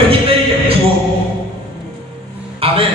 kwehithĩire kuo. Amen.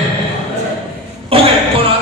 Ũgekora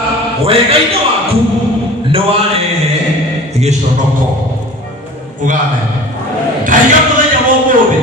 wega-inĩ waku nĩ warehe gĩconoko. Ugame. Ngaiga mũthenya wa ũmũthĩ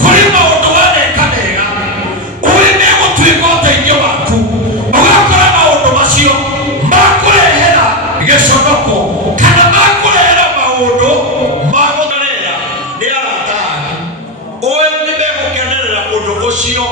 kũrĩ maũndũ waneka wega ũrĩ megũtuĩka ũteithio waku, ũgakora maũndũ macio makũrehera gĩconoko kana makũrehera maũndũ magũtharĩra nĩ arata aku. Ũĩ nĩ megũkenerera ũndũ ũcio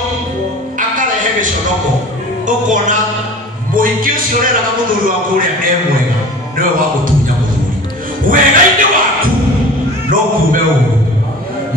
akarehe gĩconoko. Ũkona mũhiki ũcio ũreraga mũthuri waku ũrĩa e mwega nĩwe wa gũtunya mũthuri. Wega-inĩ waku no kuume ũguo.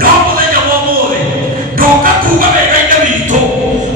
No mũthenya wa ũmũthĩ ndoka kuuga wega-inĩ witũ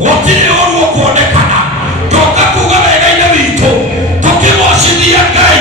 gũtirĩ ũru ũkuonekana. Ndoka kuuga wega-inĩ witũ tũkĩgocithia Ngai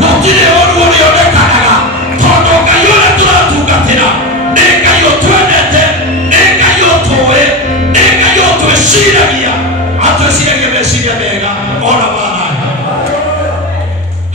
gũtirĩ ũru ũrĩonekanaga, tondũ Ngai ũrĩa tũratungatĩra nĩ Ngai ũtwendete, nĩ Ngai ũtũĩ, nĩ Ngai ũtwĩciragia, atwĩciragia meciria mega ona ma thayũ.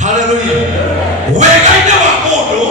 Haleluya. Wega-inĩ wa mũndũ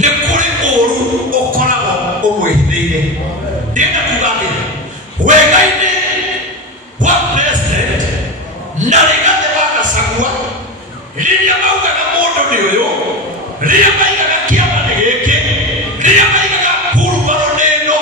nĩ kũrĩ ũru ũkoragwo ũmwĩhithĩire. Ndĩrenda kuuga atĩrĩ, wega-inĩ wa president na Rigathĩ wa Gachagua rĩrĩa maugaga mũndũ nĩ ũyũ, rĩrĩa maigaga kĩama nĩ gĩkĩ, rĩrĩa maigaga hurumbarũ nĩ ĩno,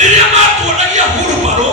rĩrĩa matuonagia hurumbarũ,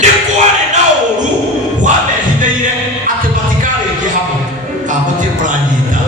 nĩ kwarĩ na ũru wamehithĩire atĩ matikarĩkie hamwe. Mũtiĩ mũranyita.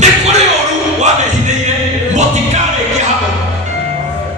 Nĩ kũrĩ ũru wamehithĩire mũtikarĩkie hamwe.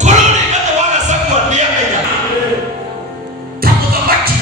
Korwo Rigathĩ wa Gachagua nĩamenyaga ta mũthamaki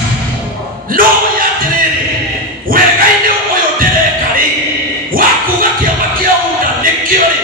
no atĩrĩrĩ, wega-inĩ ũyũ ndĩreka-rĩ wa kuuga kĩama kĩa UDA nĩkĩo-rĩ,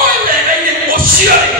oĩ wega-inĩ ũcio-rĩ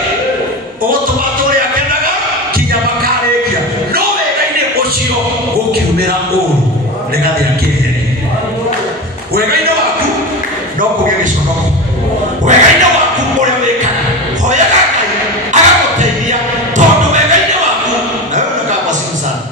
ũgũtũma tũrĩa akenaga kinya makarĩkia, no wega-inĩ ũcio gũkiumĩra ũru Rigathĩ akĩeheria. Wega-inĩ waku no kũgĩa gĩconoko. Wega-inĩ waku ũrĩa wĩkaga hoyaga Ngai agagũteithia, tondũ wega-inĩ waku nawe ũnĩkaga macini sana.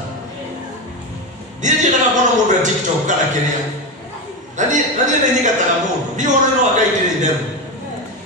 Niĩ ndiendaga mũno mũndũ wa TikTok kana kĩrĩa, na niĩ nĩnyingataga mũndũ niĩ ũhoro-inĩ wa Ngai ndĩrĩ itherũ.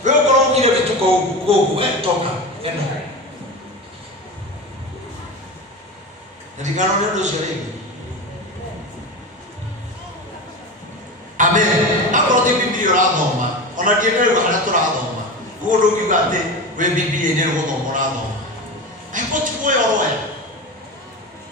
We ũkorwo ũkire gĩtuko gũkũ toka ĩno na ndikanone ũndũ ũcio rĩngĩ. Amen. Akorwo ti Biblia ũrathoma ona ndienderĩgwo harĩa tũrathoma koguo ndũngiuga atĩ wĩ Biblia-inĩ nĩ gũthoma ũrathoma. Angĩkorwo ti muoyo roya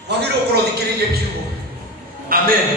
wagĩrĩirwo gũkorwo thikĩrĩirie kiugo. Amen.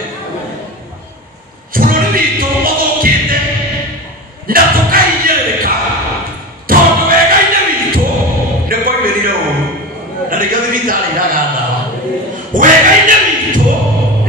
Bũrũri witũ ũthũkĩte na tũkahinyĩrĩrĩka tondũ wega-inĩ witũ nĩ kwaumĩrire ũru na nĩkĩo thibitarĩ iraga ndawa. Wega-inĩ witũ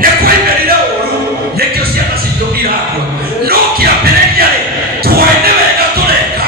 nĩ kwaumĩrire ũru nĩkĩo ciana citũ irakua. No kĩambĩrĩria-rĩ tuoĩ nĩ wega tũreka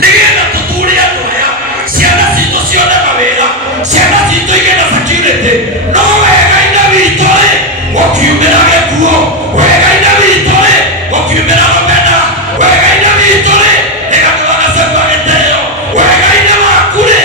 nĩgetha tũthure andũ aya, ciana citũ cione mawĩra, ciana citũ igĩe na security. No wega-inĩ witũ-rĩ gũkiumĩra gĩkuũ. Wega-inĩ witũ-rĩ gũkiumĩra rũmena. Wega-inĩ witũ-rĩ Rigathĩ wa Gachagua gĩtĩĩo. Wega-inĩ waku-rĩ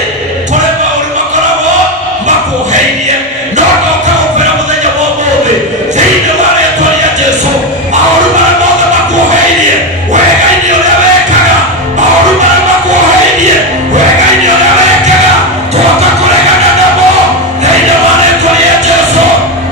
kũrĩ maũru makoragwo makuoheirie. No ndoka gũkwĩra mũthenya wa ũmũthĩ thĩinĩ wa rĩĩtwa rĩa Jesũ maũru marĩa mothe makuoheirie wega-inĩ ũrĩa wekaga, maũru marĩa makuoheirie wega-inĩ ũrĩa wekaga, twoka kũregana namo thĩinĩ wa rĩĩtwa rĩa Jesũ.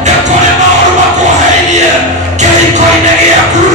Nĩ kũrĩ maũru makuoheirie kĩhiko-inĩ gĩaku,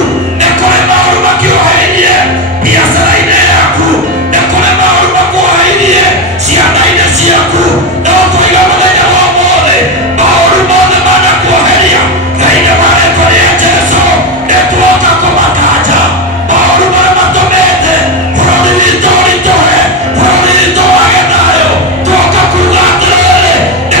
nĩ kũrĩ maũru makuoheirie biacara-inĩ yaku, nĩ kũrĩ maũru makuoheirie ciana-inĩ ciaku. No tũiga mũthenya wa ũmũthĩ maũru mothe manakuoheria thĩinĩ wa rĩĩtwa rĩa Jesũ. Nĩ tuoka kũmakanja maũru marĩa matũmĩte bũrũri witũ ũritũhe, bũrũri witũ wage thayũ. Tuoka kuuga atĩrĩrĩ, nĩ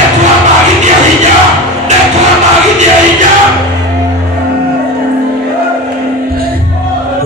twamagithia hinya, nĩ twamagithia hinya.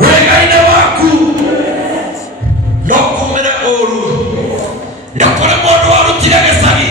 Wega-inĩ waku no kumĩre ũru. Nĩ kũrĩ mũndũ warutire gĩcagi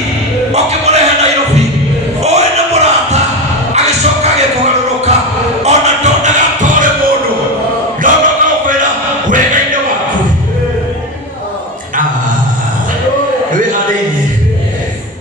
ũkĩmũrehe Nairobi, ũĩ nĩ mũrata agĩcoka agĩkũgarũrũka ona ndonaga tore mũndũ. No ndoka gũkwĩra wega-inĩ waku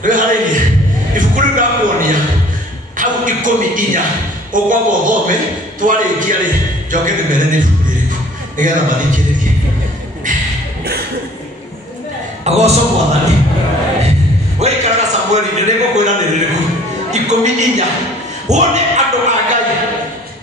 wĩharĩirie. Ibuku rĩu ndakuonia hau 14 ũkwamba ũthome, twarĩkia-rĩ njoke ndĩmere nĩ ibuku rĩrĩkũ nĩgetha mathikĩrĩrie. agoco mwathani we karaga Samuel ndego kwira ndiririku ikomi inya wone andu a Ngai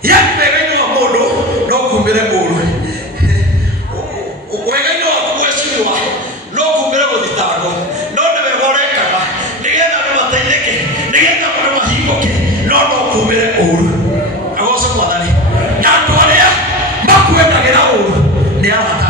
yakwegaino wa mundu no kumire uru wegaino wa kuweshirwa no kumire guthitango no ndewe gorekaga nigetha mabateitheke nigetha mahimuke no kumire uru agoco mwathani andu aria makwendagira uru ni arata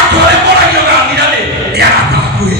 akore moragio gathirani ni arata akui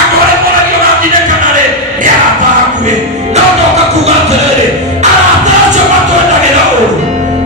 akore moragio gathire kanare ni arata akui no kakuga tere arata acio matwendagira uru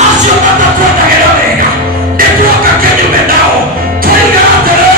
acio matakwendagira wega nĩtuoka kĩnyume nao tũigaga tere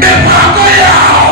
mĩbango yao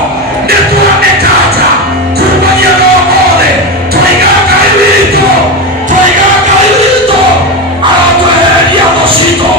nĩtũramĩkanja kumania na ũmũthĩ tũigaga Ngai witũ aratwehereria thũ citũ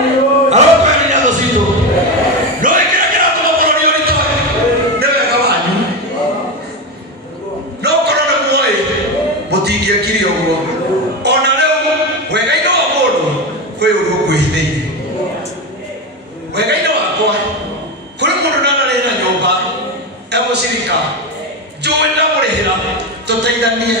tutaidania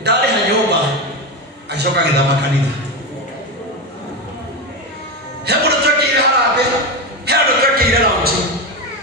ndari ha nyumba acoka githama kanitha he mundu twekire harambe he mundu twekire launch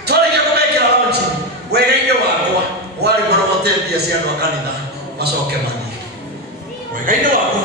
twarĩkia kũmekĩra launch wega-inĩ wakwa wari mũrogotethia cia andũ a kanitha macoke mathie wega-inĩ wakwa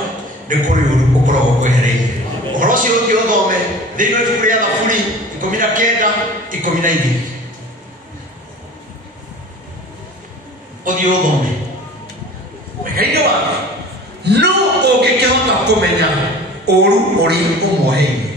nĩ kũrĩ ũru ũkoragwo kwehereirie ũhoro ũcio ũngĩ ũthome thĩinĩ wa ibuku rĩa Thaburi 19:12 ũthiĩ ũthome wega-inĩ waku no ũngĩkĩhota kũmenya ũru ũrĩa ũmuoheirie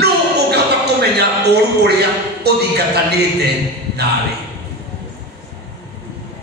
no ũngĩhota kũmenya ũru ũrĩa ũthingatanĩte nawe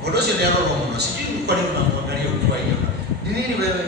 ũndũ ũcio nĩ arorwo mũno sijui kwa nini unamwangalia ukiwa hiyo ni nini wewe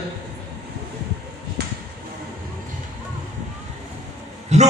no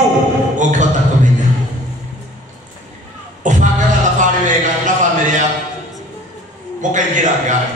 ũngĩhota kũmenya ũbangaga thabarĩ wega na bamĩrĩ yaku mukaingira ngari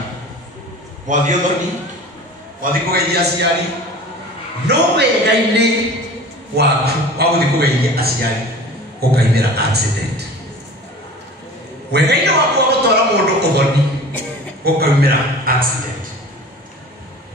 mwathi uthoni mwathi kugeithia aciari no wega-inĩ waku wa guthi kugeithia aciari ukaimira accident wega-inĩ waku wa gũtwara mũndũ uthoni ukaimira accident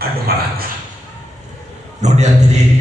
andũ marakua no nĩ atĩrĩrĩ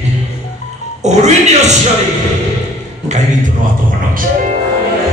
ũru-inĩ ũcio rĩ Ngai witũ no atũhonokie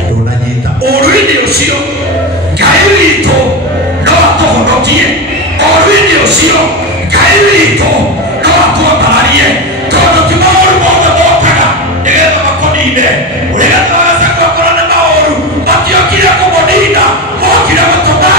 ndũnanyita ũru-inĩ ũcio Ngai witũ no atũhonokie ũru-inĩ ũcio Ngai witũ no atũambararie tondũ ti maũru mothe mokaga nĩgetha makũnine ũrĩgetha wagacagu akorwo nĩ maũru matiokire kũmũnina mokire gũtũma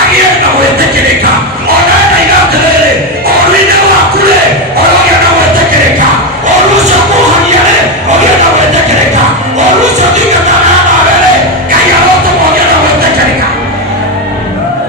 agĩe na gwĩtĩkĩrĩka ona ndaiga atĩrĩrĩ ũru-inĩ waku rĩ ũrogĩa na gwĩtĩkĩrĩka ũru ũcio kũhania rĩ ũgĩe na gwĩtĩkĩrĩka ũru ũcio thingataga nawe rĩ Ngai arotũma ũgĩe na gwĩtĩkĩrĩka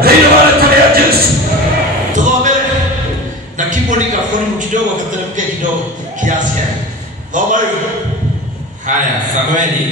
thĩinĩ wa rĩĩtwa rĩa Jesu tuthome na kibodi kafoni kidogo kateremke kidogo kiasi thoma rĩu haya Samueli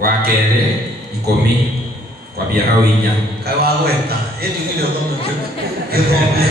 wa kerĩ 10 kwambia hau 4 kai wagweta ĩndĩ ngĩle ũthome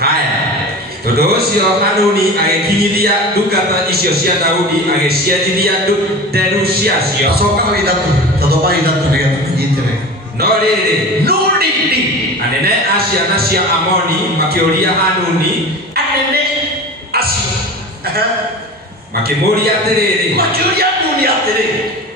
haya tondũ ũcio Harũni agĩkinyithia ndungata icio cia Daudi agĩcienjithia nderu ciacio acoka wĩthatũ tathoma ithatũ nĩgetha tũnyite wega no rĩrĩ anene a ciana cia Amoni makĩũria Hanuni anene acio makĩmũria atĩrĩrĩ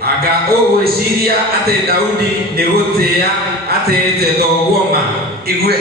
anga ũgwĩciria atĩ Daudi nĩ gũtĩĩa atĩĩte thoguo ma igwe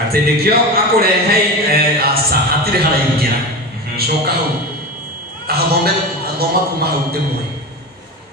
atĩ nĩkĩo akũrehei asa hatirĩ haraingĩra coka hau athoma kuma hau ĩmwe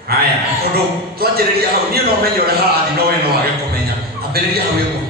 haya ũndũ twanjĩrĩria hau niĩ no menye ũrĩa harathi no we no wage kũmenya ambĩrĩria hau ĩmwe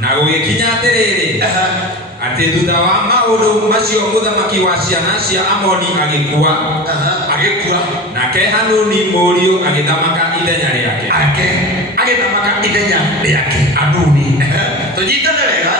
na gũgĩkinya atĩrĩrĩ atĩ thutha wa maũndũ macio mũthamaki wa ciana cia Amoni agĩkua nake Hanuni mũriũ agĩthamaka ithenya rĩake agĩthamaka ithenya rĩake Hanuni tũnyitane wega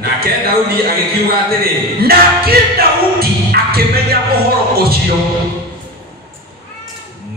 nake Daudi agĩkiuga atĩrĩ nake Daudi akĩmenya ũhoro ũcio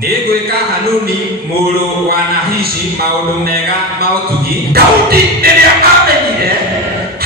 nĩngwĩka Hanuni mũrũ wa Nahishi maũndũ mega ma ũtugi Daudi rĩrĩa amenyire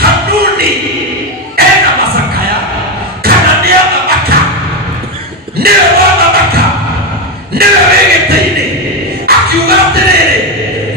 Hanuni ena macakaya niwe wathamaka, niwe wĩgĩtĩ-inĩ, akiuga atĩrĩrĩ,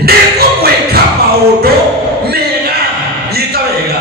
nĩngũgwĩka maũndũ mega. Nyita wega,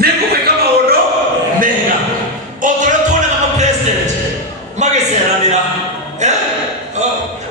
nĩngũgwĩka maũndũ mega. O tũrĩa tuonaga ma-president magĩceranĩra,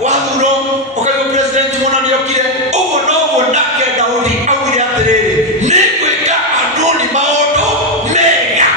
wathurwo ũkaigua president mũna nĩokire, ũguo noguo nake Daudi augire atĩrĩrĩ, nĩngwĩka Adoni maũndũ mega.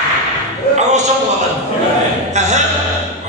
Agocwo Mwathani.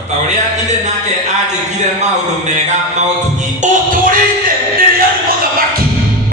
Ta ũrĩa ithe nake anjĩkire maũndũ mega ma ũtugi. Ũtũũrĩte rĩrĩa arĩ mũthamaki,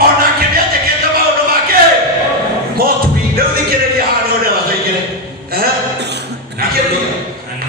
onake nĩanjĩkĩte maũndũ make ma ũtugi. Rĩu thikĩrĩria haha nĩho ndĩrabaingĩre.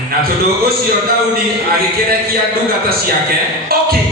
Na tondũ ũcio Daudi agĩkĩrekia ndungata ciake. Okay,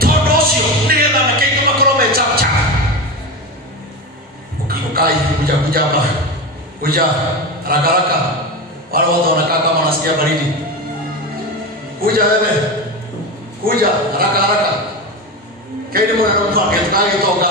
tondũ ũcio nĩgetha anake aingĩ makorwo me chapchap. Ukai kuja hapa. Kuja haraka haraka. Wale wote wanakaa kama wanasikia baridi. Kuja wewe. Kuja haraka haraka. Kaidi mwana mfano tukagitoka.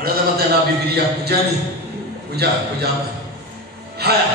Anaweza tena Biblia. Kujani. Kuja hapa. Haya.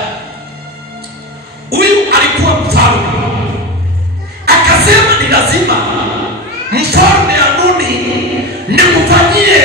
Huyu alikuwa mfalme. Akasema ni lazima mfalme Adoni nimfanyie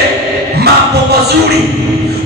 mambo mazuri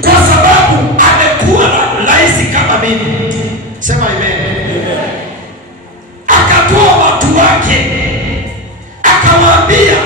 kwa sababu amekuwa rais kama mimi. Sema amen. Akatoa watu wake akawaambia,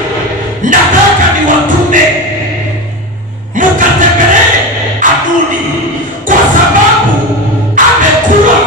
nataka niwatume mkatembelee Adoni kwa sababu amekuwa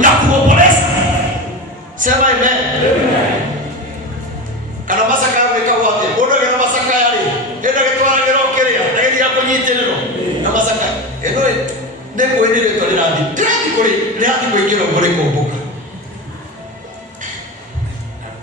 na kuomboleza. Sema amen. Kana masaka weka wote. Bodo kana masaka yale. Enda gitwara gero kiria. Ngai ya kunyitiriro. Na masaka. Eno ndeko endire tole radi. Tradi kuri. Radi kuingira ngore kumbuka.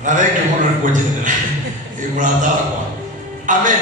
Na reke mono ni kujendera. Imurata kwa. Amen.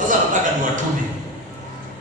Sasa nataka niwatume.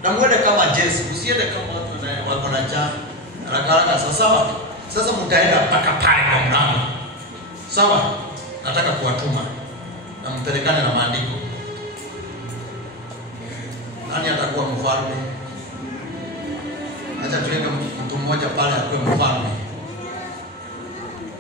Na muende kama Yesu. Usiende kama watu wako na njaa. Haraka sasa mtaenda mpaka pale kwa mlango. Sawa? Nataka kuwatuma na mpelekane na maandiko. Nani atakuwa mfalme? Acha tuweke mtu mmoja pale akuwe mfalme.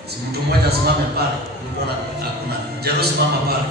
Si mtu mmoja asimame pale. Mbona hakuna? Jero simama pale.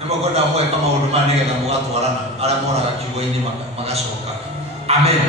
Namo goda mwe kama huduma nige na watu warana. Ala mora kigoini magashoka. Amen.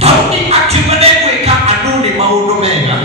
Daudi akiuga gwĩka Adoni maũndũ mega.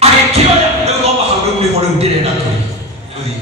Agĩkĩoya ngoma hau nĩho ndirenda tũthiĩ.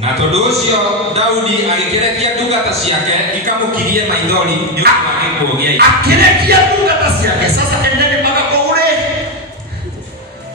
Na tondũ ũcio Daudi agĩkĩrekia ndungata ciake ikamũkirie maithori nĩ ũndũ wa gĩkuũ gĩa ithe. Akĩrekia ndungata ciake. Sasa endeni mpaka kũrĩ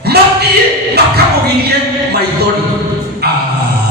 mathiĩ makamũgirie maithori.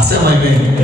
Sema amen.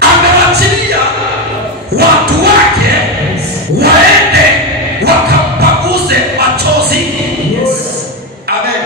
Amewachilia watu wake waende wakampaguze machozi. Yes. Amen.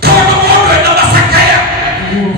Tono mondo enda masakaya.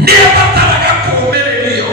Niye bataraga kuumirĩrio.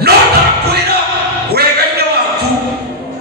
No ndakwĩra wega-inĩ waku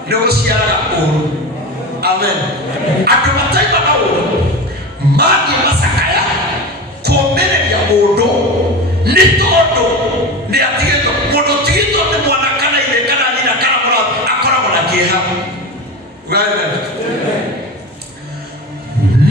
nĩ gũciaraga ũũru. Amen. Andũ mataimaga ũũru mathiĩ masakaya kũũmĩrĩria mũndũ nĩ tondũ nĩ atigĩtwo. Mũndũ tigĩtwo nĩ mwana kana ithe kana nyina kana mũrata akoragwo na kĩeha.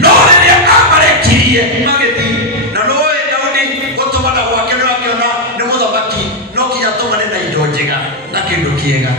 No rĩrĩa amarekirie magĩthiĩ na noĩ Daudi gũtũmana gwake nĩrakĩona nĩ mũthamaki no nginya atũmane na indo njega na kĩndũ kĩega.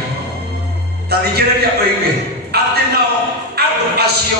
Ta thikĩrĩria oige atĩ nao andũ acio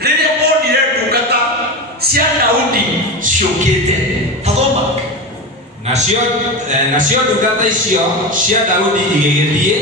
rĩrĩa monire ndungata cia Daudi ciũkĩte. Hathoma. Nacio ndungata icio cia Daudi igĩgĩthiĩ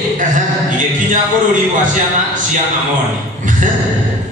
igĩkinya bũrũri wa ciana cia Amoni.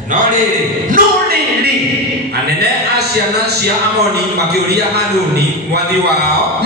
No rĩrĩ anene a ciana cia Amoni makĩũria Hanuni mwathi wao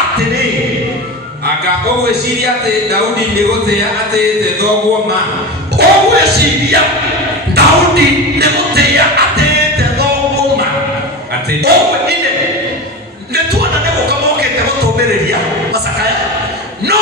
atĩrĩ, anga ũgwĩciria atĩ Daudi nĩ gũtĩĩa atĩĩte thoguo ma? Ũgwĩciria Daudi nĩ gũtĩĩa atĩĩte thoguo ma? Atĩ nĩ tuona nĩ gũka mokĩte gũtũmĩrĩria macakaya. No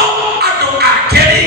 andũ akerĩ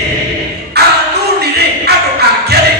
Hanuni-rĩ, andũ akerĩ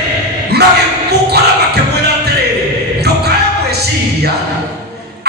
magĩmũkora makĩmwĩra atĩrĩrĩ, ndũkae gwĩciria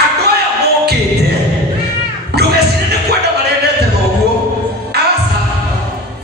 andũ aya mokĩte, ndũgecirie nĩ kwenda marendete thoguo. Aca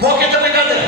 mokĩte mĩgathe.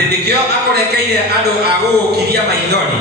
ati ndikio akorekeire andu agukiria maithori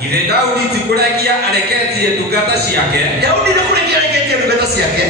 ithe Daudi tikurekia areketie ndungata ciake Daudi ndikurekia areketie ndungata ciake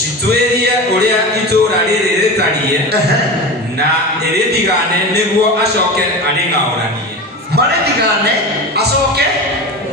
citwirie uria itura riri ritarie na iritigane niguo acoke aringauranie maritigane acoke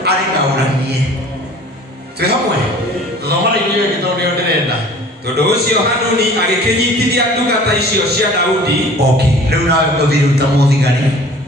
aringauranie twi hamwe thomara inyuĩ gĩtondũ nĩyo ndĩrenda tondu ucio Hanuni agikinyitithia ndungata icio cia Daudi rĩu nawe ũthiĩ ruta mũthigari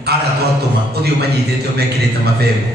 arĩa twatũma ũthiĩ ũmanyitĩte ũmekĩrĩte mabegu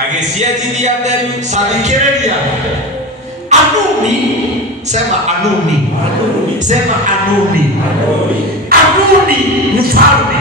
agĩcienjithia nderu thikĩrĩria Hanuni sema Hanuni sema Hanuni Hanuni mfalme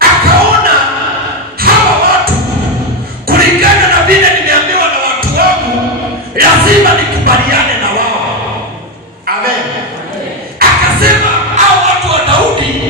akaona hawa watu kulingana na vile nimeambiwa na watu wangu lazima nikubaliane na wao. Amen. Akasema hao watu wa Daudi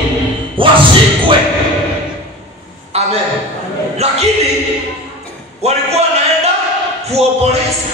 washikwe. Amen. Lakini walikuwa wanaenda kuomboleza.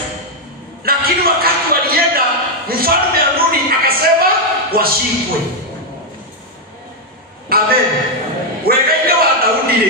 Lakini wakati walienda mfalme Hanuni akasema washikwe. Amen. Wegaine wa Daudi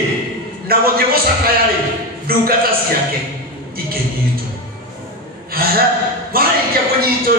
na gũthiĩ kayari ndungata ciake ikĩnyitwo. Marĩkia kũnyitwo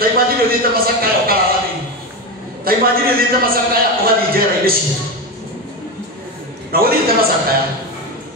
taimagine ũthiĩte macakaya ũkararathĩi. Taimagine ũthiĩte macakaya ũgathiĩ njera-inĩ citũ. Na ũthiĩte macakaya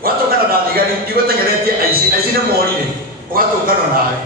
ũgatũngana na thigari igũtengeretie aici nĩ morire ũgatũngana nawe.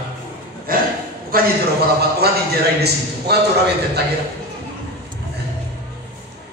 Ũkanyitĩrwo barabara ũgathiĩ njera-inĩ citũ ũgatũra wĩtetagĩra.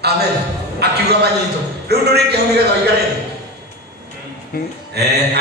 Amen. Akiuga manyito. Rĩu ndũrĩngĩ hau nĩgetha ũigarĩre.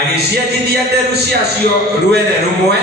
Agĩcienjithia nderu ciacio rwere rumwe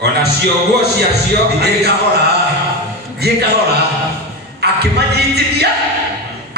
onacio nguo ciacio gĩkahora akĩmanyitithia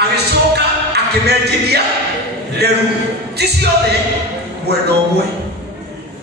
agĩcoka akĩmenjithia nderu ti ciothe mwena ũmwe.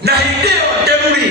Na hĩndĩ ĩyo nderu-rĩ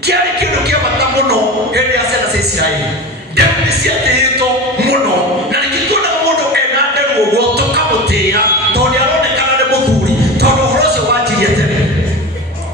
kĩarĩ kĩndũ kĩa bata mũno hĩndĩ ya ciana cia Isiraeli. Nderu nĩ ciatĩĩtwo mũno na nĩkĩkuona mũndũ ena nderu ũguo tũkamũtĩĩa tondũ nĩaronekana nĩ mũthuri tondũ ũhoro ũcio wanjirie tene.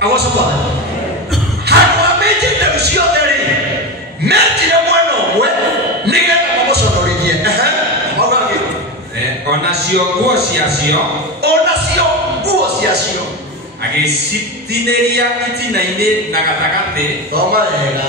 Agocokotha handũ ha menje nderu ciothe-rĩ menjire mwena ũmwe nĩgetha mamũconorithie. onacio nguo ciacio agĩcitinĩria itina-inĩ na gatagatĩ. Thoma wega.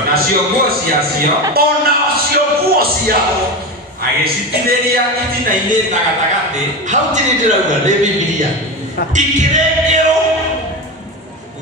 Onacio nguo ciao agĩcitinĩria itina-inĩ na gatagatĩ. Hau tiri ndĩrauga nĩ Bibilia. Ikĩrengerwo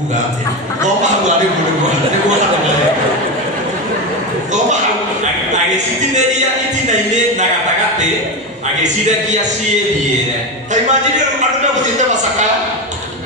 uga atĩ thoma hau arĩ nĩguo harĩ thoma hau agĩcitinĩria itina-inĩ na gatagatĩ agĩcirekia ciĩthiĩre. Ta imagine rĩu andũ megũthiĩte macakaya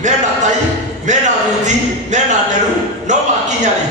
mena tai mena thuti mena nderu no makinya-rĩ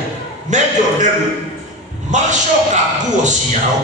menjwo nderu macoka nguo ciao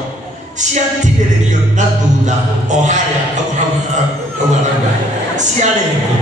ciatinĩrĩrio na thutha o harĩa hau ciarengwo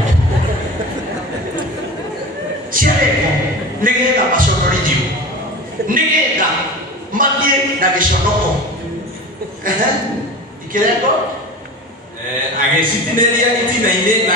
nĩgetha maconorithio nĩgetha mathiĩ na gĩconoko. Ikĩrengo agĩcitinĩria itina-inĩ na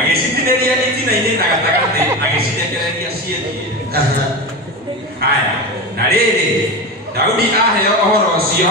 agĩcitinĩria itina-inĩ na gatagatĩ agĩcirekereria ciĩthiĩre. Haya, na rĩrĩ Daudi aheo ũhoro ũcio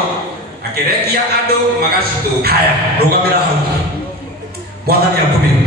akĩrekia andũ magacitũ. Haya, rũgamĩra hau Mwathani akũmĩre.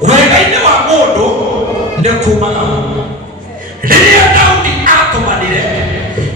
Wega-inĩ wa mũndũ nĩ kuumaga rĩrĩa Daudi atũmanire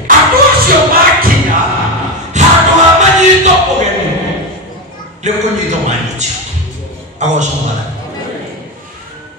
andũ acio makinya handũ ha manyitwo ũgeni nĩ kũnyitwo manyitio. Agocokotha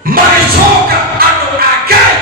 magĩcoka andũ a Ngai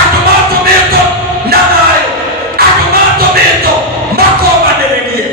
andũ matũmĩtwo na thayũ andũ matũmĩtwo makomanĩrĩrie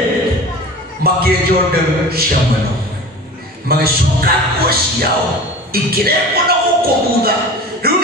makĩenjwo nderu cia mwena ũmwe magĩcoka nguo ciao ikĩrengwo na gũkũ thutha. Rĩu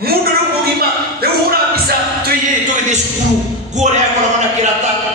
mundu rĩu mũgima rĩu hũra mbica tũigĩrĩ tũgĩthiĩ cukuru nguo ũrĩa yakoragwo na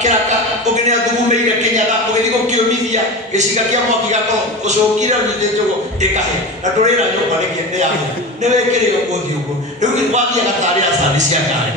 kĩraka ũngĩ nĩathugumeire kĩnyatha ũgĩthiĩ gũkĩũmithia gĩciga kĩa mwaki gakorwo ũcũkire ũnyitĩte ũguo ĩkahe na ndũrĩra nyũmba nĩ yahe nĩ wĩkĩrĩo ũthi ũguo. Rĩu wathiaga tarĩ acani cia ngari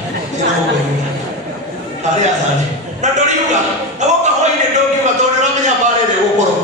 tarĩ acani na ndũriuga na gũka hwainĩ ndũngiuga tondũ nĩũramenya mbarĩ ĩrĩa gũkorwo.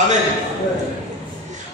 Amen.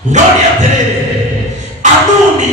ndoni atiriri Anuni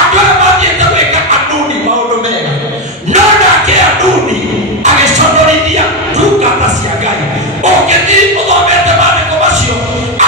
andora mathiete gwika Anuni maundu mega no nake Anuni agiconorithia ndungata cia Ngai. Ũngĩthiĩ ũthomete maandĩko macio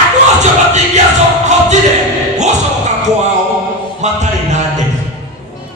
andũ acio matingĩahotire gũcoka kwao matarĩ na nderi,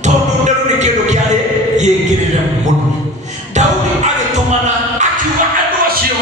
tondũ nderu nĩ kĩndũ kĩarĩ gĩkĩrĩre mũno. Daudi agĩtũmana akiuga andũ acio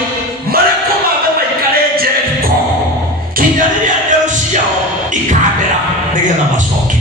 marĩkũ mambe maikare Jeriko kinya rĩrĩa nderu ciao ikambera nĩgetha macoke.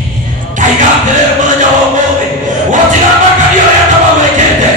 Ndaigathĩrĩre mũthenya wa ũmũthĩ gũtiga makaria ũrĩa tamagwĩkĩte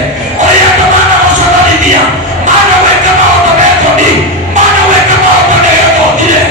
ũrĩa tamana gũconorithia mana gwĩka maũndũ mekoni mana gwĩka maũndũ nĩgethothire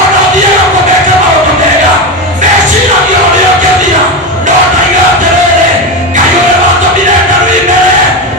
ona ũthiaga kũmeka maũndũ mega meciragia ũrĩa ũngĩthira no ndaigathĩrĩre Ngai ũrĩa watũmire nderu imbere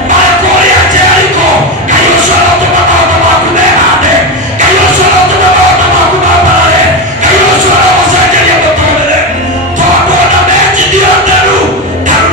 marĩkũ ũrĩa Jeriko Ngai ũcio ũtũma maũndũ maku mehande Ngai ũcio ũtũma maũndũ maku mambarare Ngai ũcio ũgũcenjeria mũtũrĩre tondũ ona menjithio nderu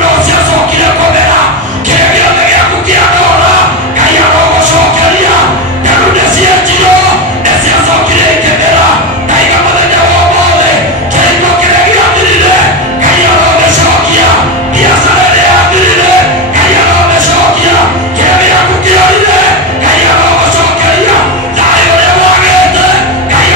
no ciacokire kũmera kĩrĩa gĩothe gĩaku kĩanora Ngai agũgũcokeria nderu nĩcienjirwo nĩciacokire ikĩmera. Ndaiga mũthenya wa ũmũthĩ kĩrĩko kĩrĩa gĩathirire Ngai agũgĩcokia biacara ĩrĩa yathirire Ngai agũgĩcokia kĩrĩa gĩaku kĩorire Ngai agũgũcokeria thayũ ũrĩa wagĩte Ngai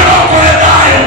agũkũhe thayũ.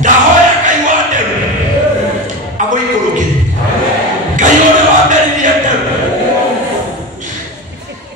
Ndahoya Ngai wa nderu amũikũrũkĩre Ngai ũrĩa wamberirie nderu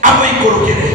amũikũrũkĩre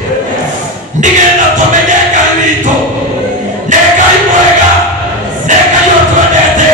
nĩgetha tũmenye Ngai witũ nĩ Ngai mwega nĩ Ngai ũtwendete.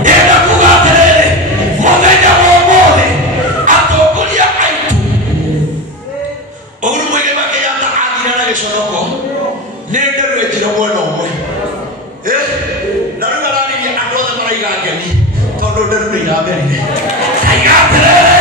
Ndĩrenda kuuga atĩrĩrĩ mũthenya wa ũmũthĩ atongoria aitũ Uhuru Mũigai Kenyatta athire na gĩconoko nĩ nderu ĩnjire mwena ũmwe na rĩu ararĩria andũ othe maraiga ngemi tondũ nderu nĩ iramerire. Ndaiga atĩrĩrĩ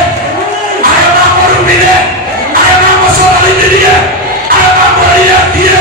arĩa mamũrumire arĩa mamũconorithirie arĩa mamwĩrire thiĩ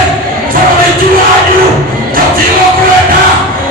bũrũri ti wanyu tũtigũkwenda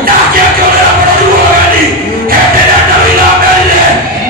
nake akĩũrĩra bũrũri wa ũgeni hĩndĩ ĩrĩa nderu iramerire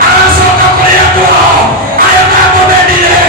agacoka kũrĩ andũ ao arĩa mamũmenire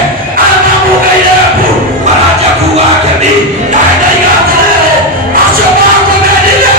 arĩa mamũgeire mbu maranjia kuuga ngemi. Nawe ndaiga atĩrĩrĩ acio makũmenire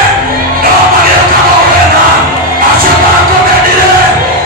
no magĩũkaga gwetha acio makũmenire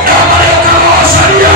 no magĩũkaga gũcaria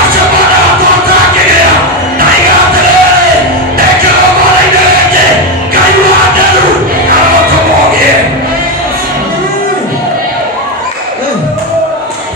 acio managatũka akĩgĩa. Ndaiga atĩrĩrĩ nĩkĩgongona-inĩ gĩkĩ Ngai wa nderu arotũma ũgĩe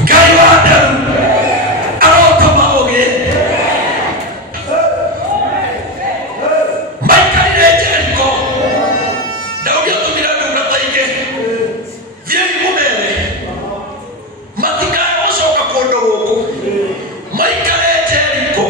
Ngai wa nderu arotũma ũgĩe. Maikarire Jeriko Daudi atũmire ndungata ingĩ thiĩi mũmere matikae gũcoka kũndũ gũkũ maikare Jeriko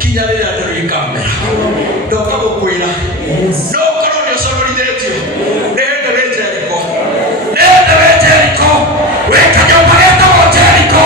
kinya rĩrĩa nderu ikamera. Ndoka gũkwĩra no ũkorwo nĩũconorithĩtio nĩ hĩndĩ wĩ Jeriko nĩ hĩndĩ wĩ Jeriko wĩ kanyũmba getagwo Jeriko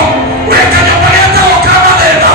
wĩ kanyũmba getagwo ka mathĩna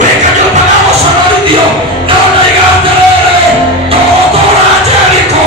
wĩ kanyũmba ga gũconorithio no ndaiga atĩrĩrĩ tũgũtũũra Jeriko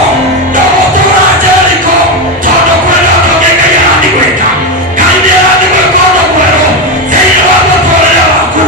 tũgũtũũra Jeriko tondũ kwĩna ũndũ ũngĩ Ngai arathiĩ gwĩka. Ngai nĩarathiĩ gwĩka ũndũ mwerũ thĩinĩ wa mũtũũrĩre waku.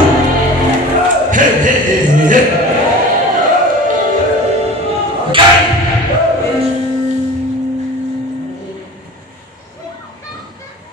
Ngai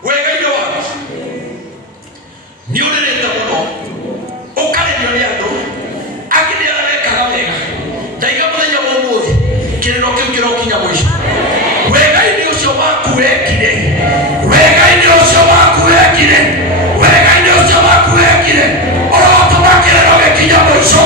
wega-inĩ waku nĩũrĩrĩte mũno ũkarĩrio nĩ andũ angĩ nĩ arĩa mekaga wega. Ndaiga mũthenya wa ũmũthĩ kĩrĩro kĩu kĩrokinya mũico. Wega-inĩ ũcio waku wekire wega-inĩ ũcio waku wekire wega-inĩ ũcio waku wekire ũrotũma kĩrĩro gĩkinya mũico.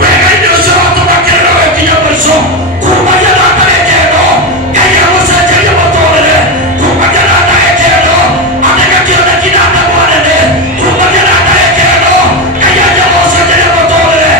Wega-inĩ ũcio ũrotũma kĩrĩro gĩkinya mũico kumagia na ndagĩka ĩno Ngai agũcenjeria mũtũũrĩre kumagia na ndagĩka ĩno andĩka kĩoneki na ndemwa nene kumagia na ndagĩka ĩno Ngai aja gũcenjeria mũtũũrĩre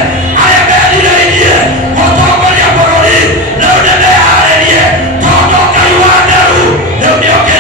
arĩa merirĩirie mũtongoria bũrũri rĩu nĩmeharĩrie tondũ Ngai wa nderu rĩu nĩokĩte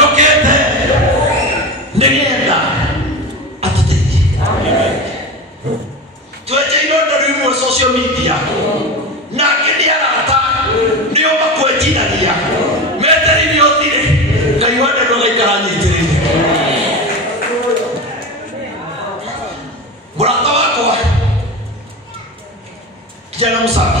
Jana musafi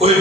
oyo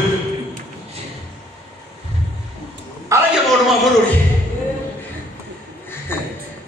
ala ya modo mafururi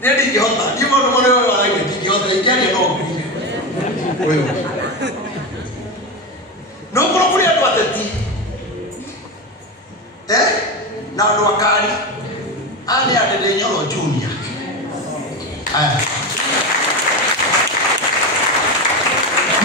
nedi jota ni modo modo ala ya jota ikani no oyo no kono kuri ado ateti na ado akari ali adede nyolo junior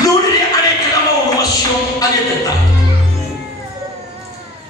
nuri ale kama umasho ale teta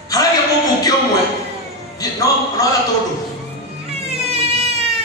harage mungu kiomwe no ala todo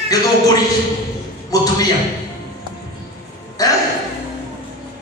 gedo gori mutumia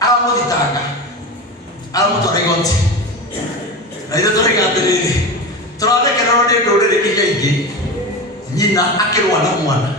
ala moditaka ala motoregonti na ito toregatere torade kerano de dore de ige nyina akirwa na mwana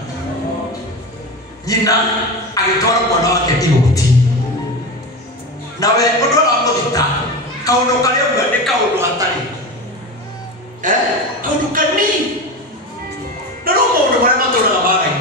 nyina agitwara mwana wake igoti nawe odora modita kaundo kale ngade kaundo hatari kaundo kani no mo wale matora barai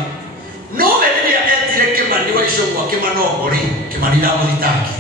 no venía etire que mani wa isho kwa kemano bori kemani la moditaki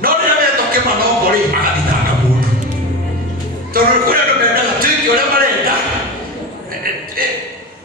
no le había toque mano bori agaditaka mundo toro kura no benda tuki ole marenda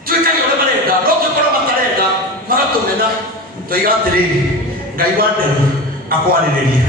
tuki ole marenda no tuki ole marenda marato mena toiga tere gaiwande akwaleleria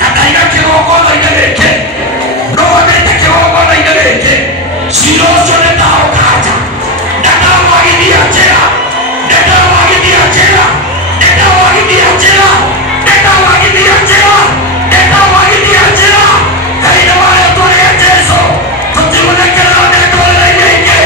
nataiga kigoko na igereke no wamete kigoko na igereke siroso ne tao kaja nenda wagidia chera nenda wagidia chera nenda wagidia chera nenda wagidia chera nenda wagidia chera haina wale tole Yesu tutimune kera ne tole yeke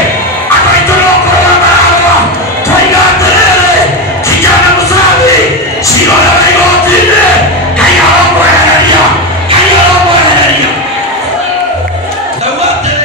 akaitoro kwa baba toiga tere kijana musabi sirora igotine kaya obohereria tawate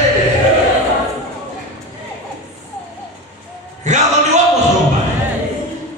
gado ni wa musomba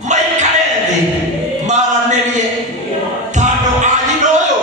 maikarende maranerie tano aninoyo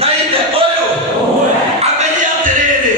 naide oyo amenya terere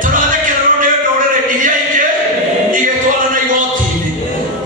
turane kerone ndorere iria ige twara na igotini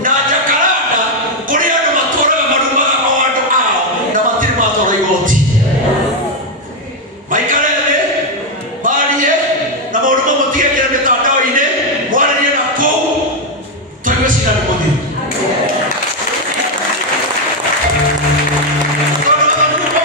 na jakaranda kuri andu maturaga marumaga o andu ao na matiri matwara igoti maikarende barie na maundu mamutige kira mitandao-ini mwararie na kou toiwe cindano muthiri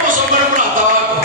musongore murata wako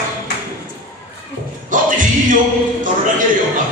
no tibiyo tondu ndakirioka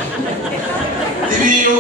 tibiyo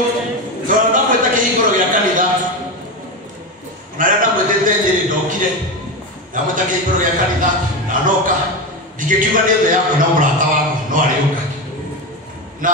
tondu ndamwita kihinguro gia kanitha naria ndamwitite Nyeri ndokire ndamwita kihinguro gia kanitha na noka ndingikiuga ni thũ yaku na murata waku no ariuka na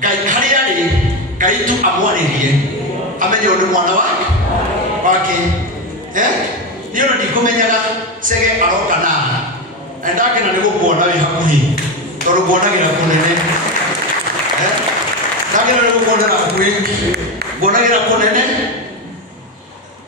ngai karia ri ngai tu amwaririe amenye undu mwana wake ni ona ndikumenyaga sege aroka na ndakena ni gukuona wi hakuhi tondu nguonagira kunene ndakena ni gukuona hakuhi nguonagira kunene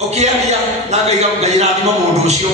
ukiaria na ngai rathima mundu ucio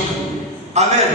amen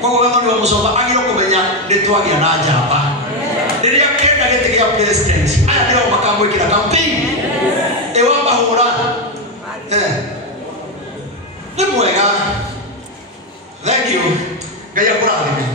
koguo gathoni wa musomba agire kumenya ni twagia na njamba riria kenda giti gia president aya ndio makamwikira campaign ewa mahura ni mwega thank you ngai akurathime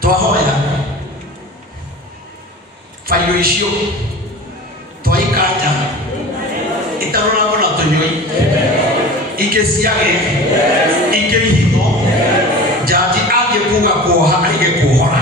twahoya fayo icio twaikanja itarora bona tunyoi ikesiage ikehitho jaji athie kuga kuoha aige kuohora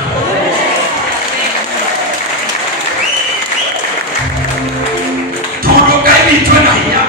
tondu ngai witũ ena hinya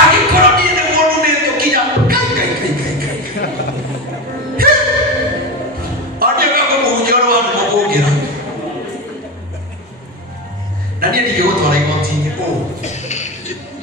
angĩkorwo niĩ nĩ mũndũ nĩtũkinya ondiaga kũmũhunjia ũrĩ wa andũ makũngĩra na niĩ ndingĩgũtwara igoti-inĩ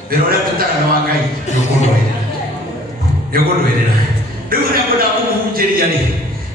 wĩra ũrĩa ndutaga nĩ wa Ngai nĩũkũndũĩrĩra rĩu harĩa ngwendaga kũmũhunjĩria rĩ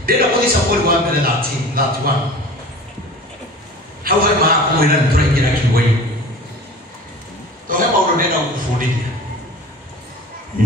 ndĩrenda gũthiĩ Samũeli wa mbere 31 hau haimaga kũmwĩra nĩ tũraingĩra kiugo-inĩ tohe maũndũ ndĩrenda gũkũbundithia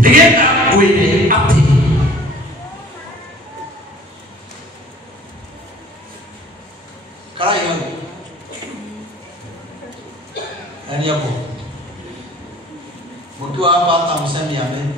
nĩgetha ngwĩre atĩ karai hau nani hapo mkiwa hapa hata msemi amen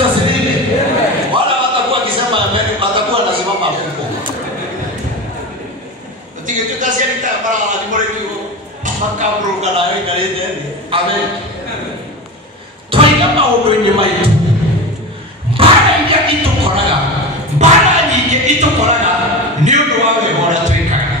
Yesu asifiwe. Wala watakuwa akisema amen, atakuwa anasimama hapo. Ndio tutasikia bara la Moreki makabro kana yeye kalete. Amen. Toiga maundu ni maitu. Bara iria itukoraga. Bara nyingi itukoraga ni undu wa wega uria twikaga.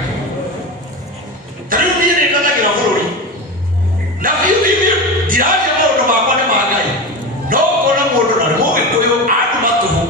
Tariu ni ndagira bururi. Na bibi diraja maundu makwa ni magai. No kona mundu na muge kuyo andu matuhu.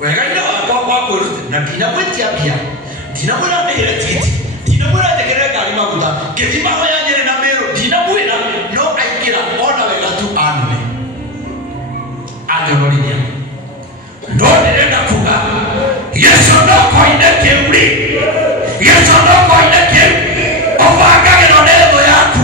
Wega ina wakwa kwa kurute na kina mwetia pia. Dina mura ndihira titi. Dina mura ndegere gari maguta. Kithima hoya nyere na meru. Dina mwira no aikira ona wega tu anwe. Agororinya. No ndirenda kuga. Yesu no koine kimri. Yesu no koine kimri. Ovagagero netho yaku.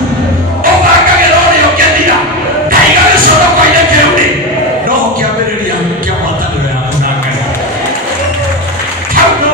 Ovagagero rio kethira. Ndaiga Yesu no koine kimri. No kiambiriria kia mwataniro yaku na Ngai. Kau no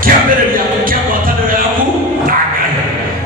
kiambiriria kia mwataniro yaku na Ngai.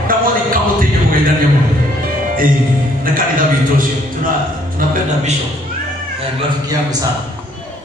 Na mwathi kamuteithie kugeithania muno. Na kanitha witũ ũcio tunapenda bishop. Ni rafiki yangu sana.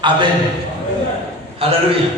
Amen. Haleluya.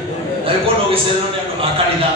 Na yuko na ugesero ni akanitha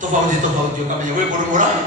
tofauti ukamenya wewe kuna murani.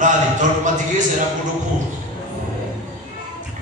Radhi tondu matigicera kundu ku.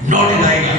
No ni ndaiga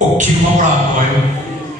ukima murango uyu.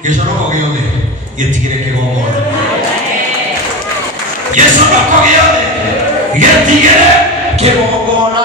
Gicoroko giothe gitigire kigongona. Gicoroko giothe gitigire kigongona.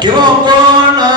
Kigongona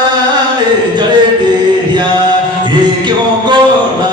jareria kigongona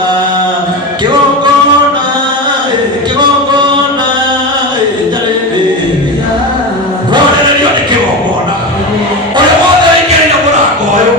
jareria bora ndio ni kigongona ole wote ingine murango uyu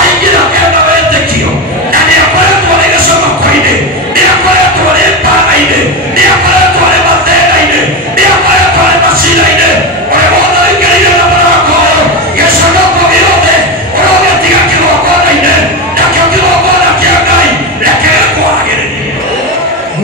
aingira enda wetekio na ni akoretwo ile soma koine ni akoretwo ile paraine ni akoretwo ile materaine ni akoretwo ile masiraine ole wote ingine na murango uyu Yesu no kogiothe oroge tiga kigongona ine na kigongona kia Ngai reke kwagiriria.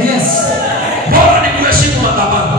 Yes. Bora ni kuheshimu madhabahu.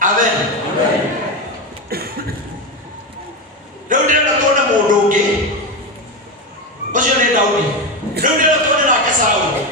Amen. Leo ndio tunaona mundu ungi. Ucio ni Daudi. Leo ndio tunaona nake Sauli.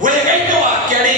Wega-ini wake ri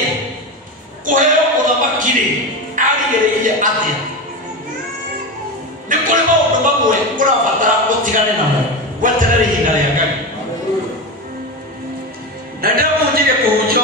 kuheo uthamaki ri arigiririe atia. Ni kuri maundu mamwe urabatara utigane namo weterere ihinda ria Ngai. Na ndamunjige kuhunjio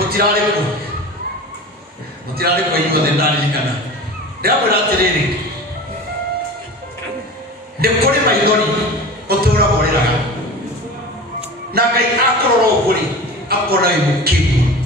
mutirari ku inyuothe ndaririkana ndamwira atiriri ni kuri maithori utura moriraga na Ngai akorora uguri akona imukimu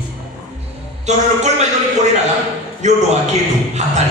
tondu ni kuri maithori moriraga ni undu wa kindu hatari.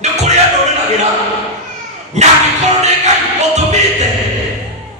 Ni kuri andu oriragira na gikorwo ni Ngai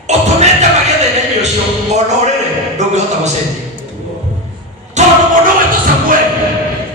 utumite magetha-ini ucio ona urire ndungihota gucenjia tondu mundu witũ Samuel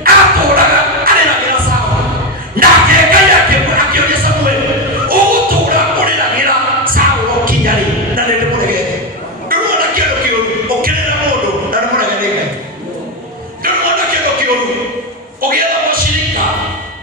atũraga arĩragĩra Saũlũ nake Ngai akĩũria Samuel ũgũtũra ũrĩragĩra Saũlũ kinya rĩ na nĩ ndĩmũregete. Ndĩmuona kĩndũ kĩũru ũkĩrĩra mũndũ na ndĩmũregete Ngai. Ndĩmuona kĩndũ kĩũru ũgĩetha mũcirika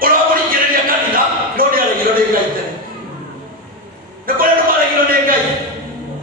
ũramũringĩrĩria kanitha no nĩaregirwo nĩ Ngai tene. Nĩ kũrĩ andũ maregirwo nĩ Ngai.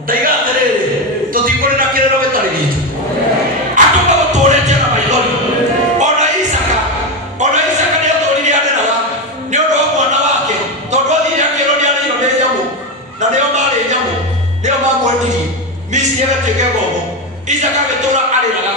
Ndaiga atĩrĩrĩ tũtikũrĩ na kĩrĩro gĩtarĩ gitũ. Andũ magũtũrĩtie na maithori. Ona Isaka nĩatũrire anĩraga nĩ ũndũ wa mwana wake tondũ athire akĩrwo nĩarĩirwo nĩ nyamũ na nĩo marĩ nyamũ nĩo mamwendirie Misiri agatuĩke ngombo. Isaka agĩtũra anĩraga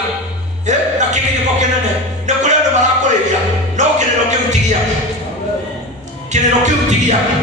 na kĩgirĩko kĩnene. Nĩ kũrĩ andũ marakũrĩria no kĩrĩro kĩu ti gĩake. Kĩrĩro kĩu ti gĩake.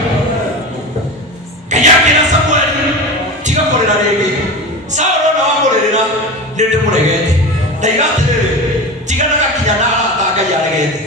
Ngai akĩra Samuel tiga kũrĩra rĩngĩ. Saũlũ na wamũrĩrĩra nĩ ndĩmũregete. Ndaiga atĩrĩrĩ tiganaga kinya na arata Ngai aregete.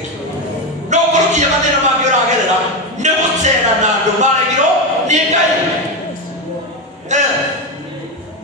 No kũrũkia mathĩna mangĩ ũragerera nĩ gũcera na andũ maregirwo nĩ Ngai.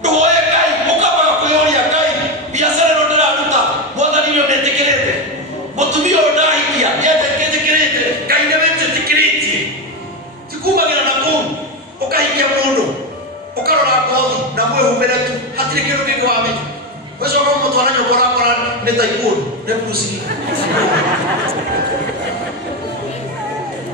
Ndũhoe Ngai ũkamaga kwĩyoria Ngai biacara ĩno ndĩraruta mwathani nĩ ũndĩtĩkĩrĩte. Mũtumia ũyũ ndahikia nĩetĩkĩrĩte Ngai nĩ wĩtĩkĩrĩtie. Tikumagĩra na kũu ũkahikia mũndũ ũkarora ngothi na mwĩhumĩre tu hatirĩ kĩndũ kĩngĩ wamenya. Wecoka ũmũtwara nyũmba ũrakora nĩ taikũndũ nĩ pusi.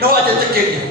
no ajetekeria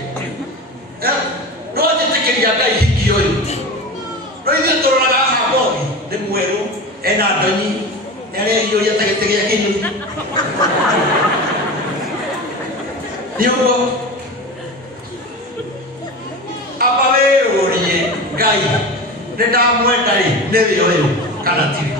no ajetekeria Ngai hiki uyu no ithuĩ tũroraga haha Bobi nĩ mwerũ ena ndonyi nĩarehiũria ta gĩtĩ gĩa kĩnyũi nĩ ũguo amba wĩyũrie Ngai nĩ ndamwenda-rĩ nĩwe ũyũ kana tiwe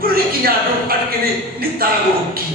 kũrĩ gĩkinya andũ nĩ tagũrũki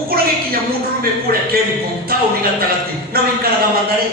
ũkũra gĩkinya mũndũrũme kũrĩa Kerico taũni gatagatĩ na wĩikaraga Mathare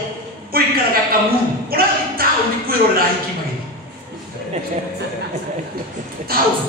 wĩikaraga Kamuru ũrathiĩ taũni kwĩrorera ahiki mageni taũni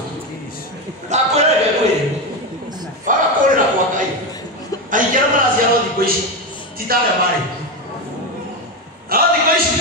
ndakwĩrage kwĩrĩ waga kũrĩra kwa Ngai ahiki arĩa maraciarwo thikũ ici ti ta arĩa marĩ thikũ ici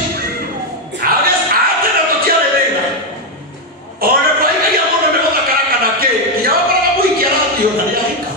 atene tũtiarĩ thĩna ona twaikagia mũndũ nĩ gũthakara kana kĩ nginya wakoraga mũhiki arathiĩ ona nĩ ahika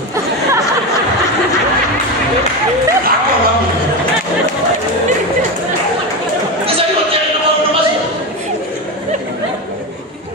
akona sasa hiyo tena maũndũ macio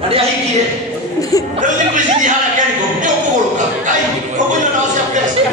arĩa ahikire rĩu thikũ ici nĩ harĩa Kerico nĩ ũkũgũrũka Ngai ũkũnyua ndawa cia mbeca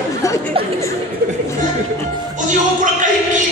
ũthiĩ ũgũkũra kahiki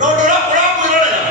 no ũrakwĩrorera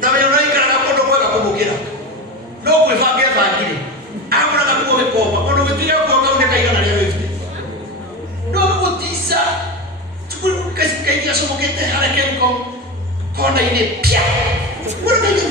na wĩ ũraikaraga kũndũ kwega kũmũkĩra no kwĩbanga ebangire agũraga kuo gĩkomba mũndũ gĩtire kuo kau nĩ kaigana rĩa wĩbute no gũtica cukuru kaingĩ acomokete harĩa Kerico kona-inĩ pia mũrũgainĩ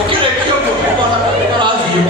ũkĩrĩkia ũguo karathiĩ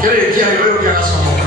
kĩrĩkia ũyũ ũngĩ agacomoka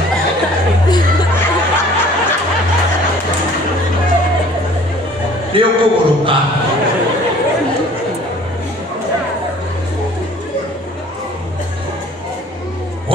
nĩ ũkũgũrũka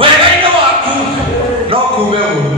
wega-inĩ waku no kuume ũru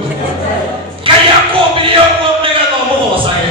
Ngai akũũmbirie ũguo nĩgetha ũmũgocage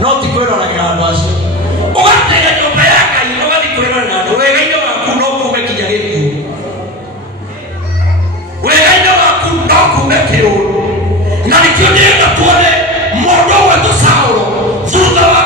no ti kwĩroragĩra andũ acio ũgatega nyũmba ya Ngai ũgathiĩ kwĩrorera andũ wega-inĩ waku no kuume kinya gĩkuũ wega-inĩ waku no kuume kĩũru na nĩkĩo nĩgetha tuone mũndũ wetũ Saũlũ thutha wa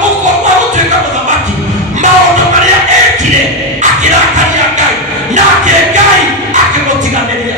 gũtuĩka mũthamaki maũndũ marĩa ekire akĩrakaria Ngai nake Ngai akĩmũtiganĩria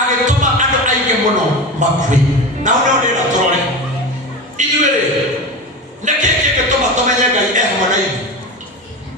agĩtũma andũ aingĩ mũno makue na ũndũ ũrĩa tũrore ithuĩ-rĩ nĩkĩ kĩngĩtũma tũmenye Ngai e hamwe na ithuĩ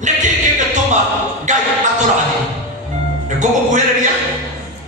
nĩkĩ kĩngĩtũma Ngai atũrathime nĩ kũmũkuhĩrĩria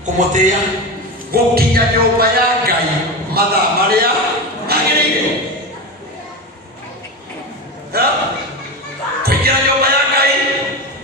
kũmũtĩĩa gũkinya nyũmba ya Ngai mathaa marĩa agĩrĩire kũingĩra nyũmba ya Ngai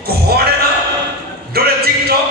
kũhorera ndũrĩ TikTok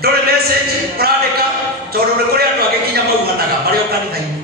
ndũrĩ message ũrandĩka tondũ nĩ kũrĩ andũ agĩkinya maumanaga marĩ o kanitha-inĩ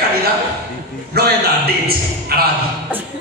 kanitha no ena date arathi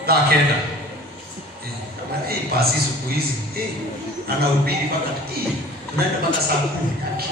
thaa kenda pasi siku hizi anahubiri mpaka tunaenda mpaka saa 10 yake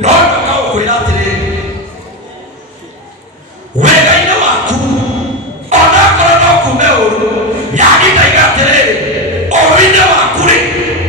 no ndakaũkwĩra atĩrĩrĩ wega-inĩ waku onakorwo no kuume ũru yagĩtaiga atĩrĩrĩ ũru-inĩ waku-rĩ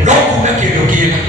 no kuume kĩndũ kĩega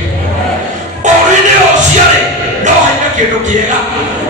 ũru-inĩ ũcio-rĩ no haime kĩndũ kĩega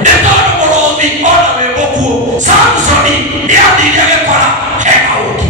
nĩ tondũ mũrũthi ona wĩ mũkuũ Samsoni nĩathire agĩkora hena ũũkĩ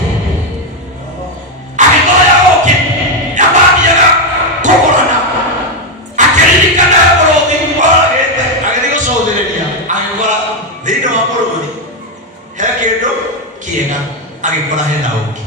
agĩthoya ũũkĩ nĩamathiaga kũgũrana akĩririkana mũrũthi oragĩte agĩthiĩ gũcũthĩrĩria agĩkora thĩinĩ wa mũrũthi he kĩndũ kĩega agĩkora hena ũũkĩ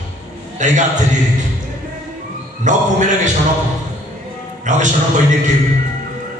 ndaiga atĩrĩrĩ no kumĩre gĩconoko no gĩconoko-inĩ kĩu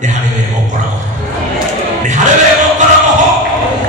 nĩ harĩ wega ũkoragwo nĩ harĩ wega ũkoragwo ho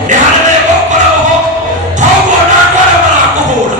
nĩ harĩ wega ũkoragwo ho koguo na andũ arĩa marakũhũra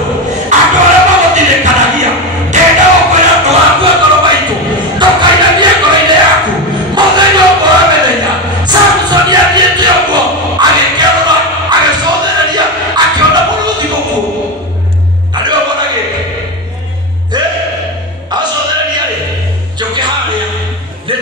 andũ arĩa magũthirĩkanagia ndenda gũkwĩra andũ aku ngoro maitũ ndũkainagie ngoro-inĩ yaku mũthenya ũmwe wa mĩthenya Samsoni athiĩte ũguo agĩkerora agĩcũthĩrĩria akĩona mũrũthi mũkuũ na nĩwe monagĩte acũthĩrĩria-rĩ njũkĩ harĩa nĩ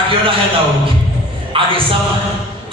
akĩona hena ũũkĩ agĩcama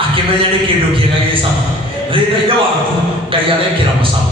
akĩmenya nĩ kĩndũ kĩega gĩcama thĩna-inĩ waku Ngai arekĩra mũcamo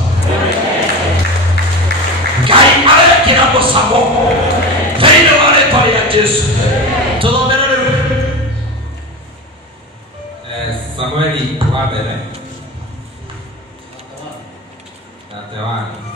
Ngai arekĩra mũcamo thĩinĩ wa rĩĩtwa rĩa Jesũ tũthomere rĩu Samueli wa mbere 1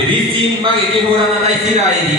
Afilisti magĩkĩhũrana na Isiraeli.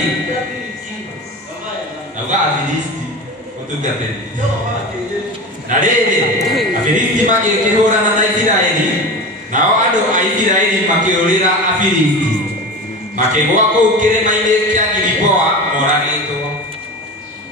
Nauga Afilisti ũtungate. Na rĩrĩ Afilisti magĩkĩhũrana na Isiraeli, nao andũ a Isiraeli makĩũrĩra Afilisti. Makĩgũa kũu kĩrĩma-inĩ kĩa Giliboa moragĩtwo.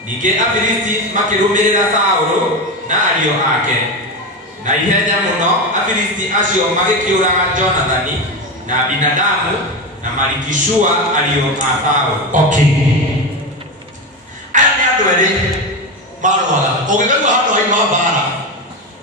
Ningĩ Afilisti makĩrũmĩrĩra Saũlũ na ariũ ake. Na ihenya mũno Afilisti acio magĩkĩũraga Jonathani na Abinadabu na Malikishua ariũ a Saũlũ. Okay. Aya nĩ andũ erĩ marũaga. Ũngĩkaigua handũ haima mbara,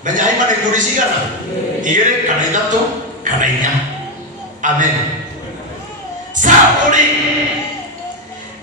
menya haima nĩ ikundi cigana? 2 kana 3 kana 4. Amen. Saũlũ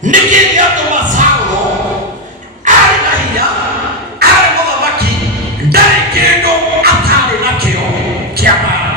nĩkĩ gĩatũma Saũlũ arĩ na hinya, arĩ mũthamaki, ndarĩ kĩndũ atarĩ nakĩo kĩa mbara.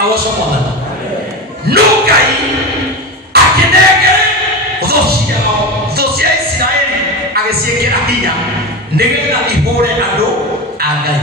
Awasomotha. Nũngai akĩnengere thũ cia Isiraeli agĩciĩkĩra hinya nĩgetha ihũre andũ a Ngai.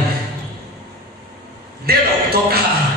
Ndĩrenda gũtoka haha.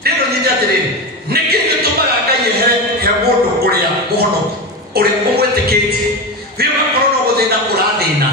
Ndĩrenda nyinyi atĩrĩrĩ, nĩkĩ gĩtũmaga Ngai he mũndũ ũrĩa mũhonoku, ũrĩa ũmwĩtĩkĩtie. Thiĩ ũgakorwo no gũthĩna ũrathĩna,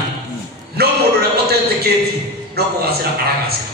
no mũndũ ũrĩa ũtetĩkĩtie no kũgacĩra aragacĩra.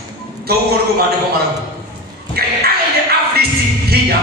Toguo nĩguo maandĩko marauga. Ngai aheire Afilisti hinya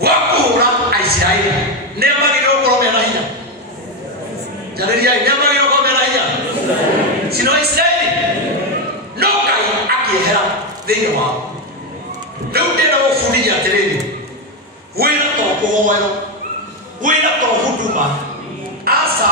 wa kũhũra Aisiraeli. Nĩa magĩrĩirwo gũkorwo mena hinya? Njarĩriai, nĩa magĩrĩirwo gũkorwo mena hinya? Si no Isiraeli? No Ngai akĩehera thĩinĩ wao. Rĩu ndĩrenda gũbundithia atĩrĩrĩ, wĩra to kũhoerwo, wĩra to huduma. Aca,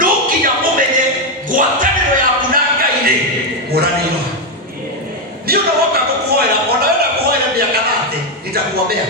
no nginya ũmenye ngwatanĩro yaku na Ngai nĩ ngũranĩirwo. Niĩ ona woka gũkũhoera, ona wenda kũhoera mĩaka 30 nitakuombea.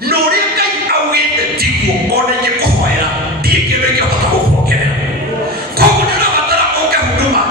No ũrĩa Ngai augĩte tiguo, ona ingĩkũhoera ndirĩ kĩndũ ingĩhota gũkuongerera. Koguo nĩũrabatara ũke huduma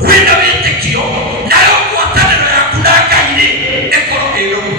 wĩna wĩtĩkio, nayo ngwatanĩro yaku na Ngai nĩ ĩkorwo ĩ rũmu.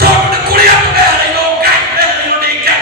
Tondũ nĩ kũrĩ andũ mehereirwo Ngai, mehereirwo nĩ Ngai.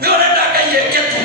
Nĩ ũrenda Ngai eke tu,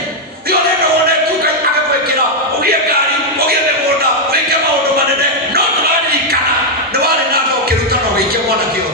nĩ ũrenda wone tu Ngai agĩgwĩkĩra ũgĩe ngari, ũgĩe mĩgũnda, wĩke maũndũ manene, no ndũraririkana nĩ warĩ na andũ ũkĩrutana ũgĩikia mwanake ũyũ.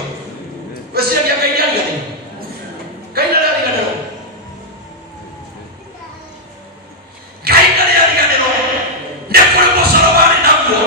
Wĩciragia Ngai nĩariganĩirwo? Ngai nĩariganĩirwo? Ngai nĩariganĩirwo? Nĩ kũrĩ mũcoro warĩ naguo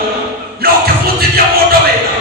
na ũkĩbutithia mũndũ wĩra.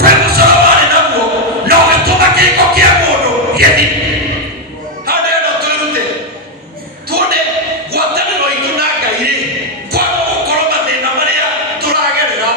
Kwĩ mũcoro warĩ naguo na ũgĩtũma kĩhiko kĩa mũndũ gĩthiĩ. Handĩrenda twĩrute tuone ngwatanĩro itũ na Ngai-rĩ, kwaga gũkorwo mathĩna marĩa tũragerera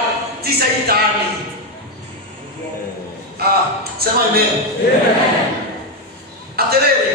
ti Saitani. Sema amen. Atĩrĩrĩ,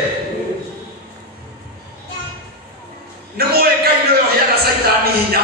nĩ mũĩ Ngai nĩwe ũheaga Saitani hinya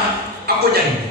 akũnyarire.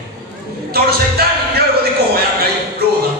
Tondũ Saitani nĩwe gũthiĩ kũhoya Ngai rũtha,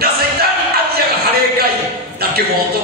na Saitani athiaga harĩ Ngai na kĩhoto.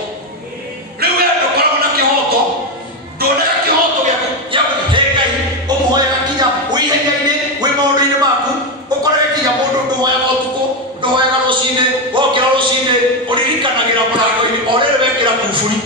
Rĩu wee ndũkoragwo na kĩhoto, ndũonaga kĩhoto gĩa gũthiĩ Ngai, ũmũhoyaga kinya wĩ ihenya-inĩ, wĩ maũndũ-inĩ maku, ũkorage kinya mũndũ ndũhoyaga ũtukũ, ndũhoyaga rũcinĩ, wokĩra rũcinĩ ũririkanagĩra mũrango-inĩ, o rĩrĩ wekĩra kufuri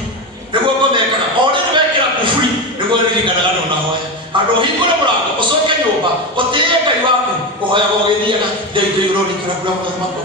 nĩguo ngomekaga, o rĩrĩ wekĩra kufuri nĩguo ririkanaga no nahoya. Andũ ũhingũre mũrango, ũcoke nyũmba, ũtĩĩe Ngai waku, ũhoyaga ũgĩthiaga Ngai twĩ igũrũ rĩkĩra kũrĩa mũthenya makwa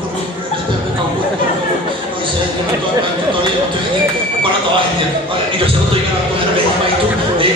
ukona tawahithia indo cia gũtũigana tũhera nĩ maitũ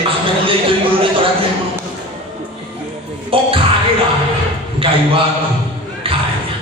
ahamenire itũ igũrũ rĩtwa rĩake ũkagĩra Ngai waku kanya,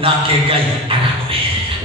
nake Ngai agakweherera,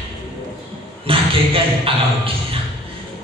nake Ngai agagũkirĩra,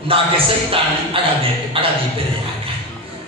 nake Saitani agathiĩ mbere ya Ngai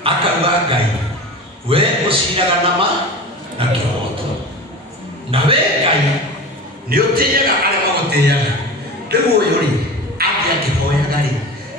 akauga Ngai we ũciraga nama na kĩhoto, na we Ngai nĩ ũtĩĩaga arĩa magũtĩĩaga. Rĩu ũyũ-rĩ athiĩ akĩhoyaga-rĩ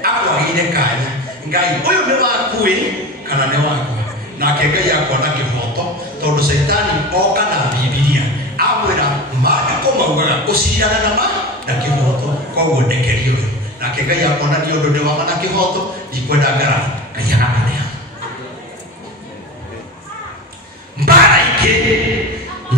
akwagĩire kanya, Ngai ũyũ nĩ waku-ĩ kana nĩ wakwa, nake Ngai akona kĩhoto. Tondũ Saitani oka na Bibilia amwĩra maandĩko maugaga ũciraga nama na kĩhoto, koguo ndekerio rĩu. Nake Ngai akona nĩ ũndũ nĩ wama na kĩhoto, ndikwenda ngarari, Ngai agakanea. Mbara ingĩ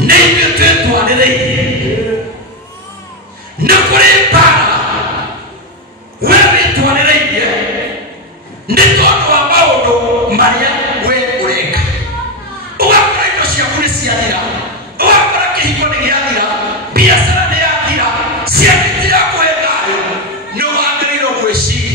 nĩ ithuĩ twĩtwarĩrĩirie. Nĩ kũrĩ mbara we wĩtwarĩrĩirie nĩ tondũ wa maũndũ marĩa we ũreka. Ũgakora indo ciaku nĩ ciathira, ũgakora kĩhiko nĩ gĩathira, biacara nĩ yathira, ciana itirakũhe thayũ. Nĩ wagĩrĩirwo gwĩciria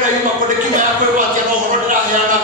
ngai yuma kode kinya yakwe watia no horo ndiraheana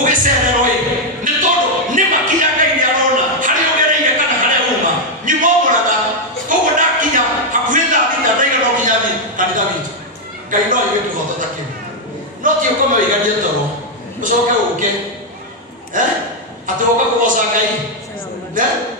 ugicererwo ni tondu ni makinya ngai ni arona hari ugereire kana hari uma nyuma muraga koguo ndakinya hakuhi thita ndaiga no kinya thi kanitha witu ngai no igituhota take no ti ukome wiganie toro ucoke uke atoka kugoca ngai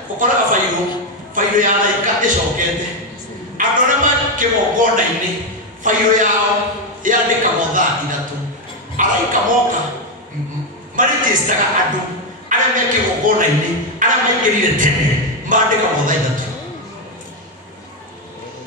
ukoraga fairo ya laika icokete andu aria makigongona-ini fairo yao yandikagwo thaa ithatu araika moka marigistaga andu aria me kigongona-ini aria maingirire tene mandikagwo thaa ithatu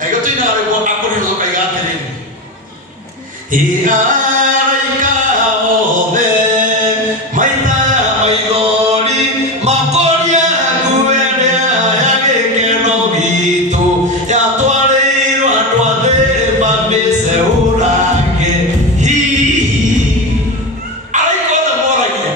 ego tuinarigwo akorirwo kaiga atiriri araika othe maita maithori makoria nguere ya gikeno gitu yatwarirwo andu othe mambise urange araika othe moragia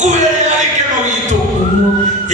nguere ya gikeno gitu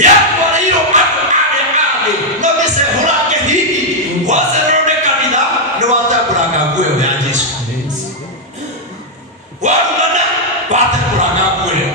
yatwarirwo andu aria athi mambise urange hihi wacererwo ni kanitha ni watambũranga nguo ya Jesu warumana watambũranga nguo ĩyo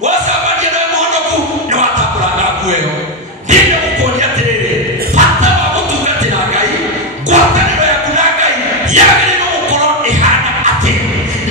wacambania na mũhonoku ni watambũranga nguo ĩyo niĩ ndĩgũkuonia atĩrĩrĩ bata wa gũtungatĩra Ngai ngwatanĩro yaku na Ngai yagĩrĩirwo gũkorwo ĩhana atĩ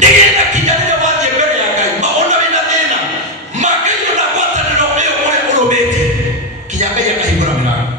nĩgetha kinya rĩrĩa wathiĩ mbere ya Ngai ona wĩna thĩna ma Ngai ona ngwatanĩro ĩyo ũrĩa ũrũmĩte kinya Ngai akahingũra mĩrango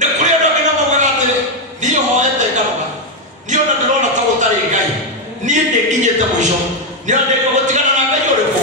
nĩ kũrĩ andũ angĩ maugaga atĩ niĩ hoete ngaroga niĩ ona ndĩrona ta gũtarĩ Ngai niĩ ndĩkinyĩte mũico nĩ andĩkwo gũtigana na Ngai ũrĩkũ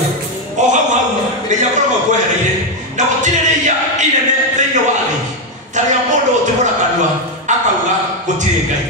o hau Ngai akoragwo kwehereire na gũtirĩ rĩia inene thĩinĩ wa thĩ ta rĩa mũndũ ũtũmũra kanua akauga gũtirĩ Ngai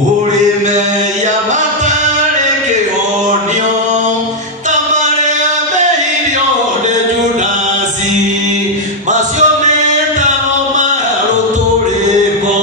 ũrĩmeya matarĩ kĩhonio ta marĩa mehirio nĩ Judasi macio metano marũtũrĩko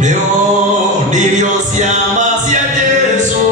nĩo ndirio ciama cia Jesu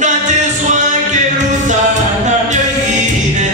na Jesu akĩrutana nĩoigire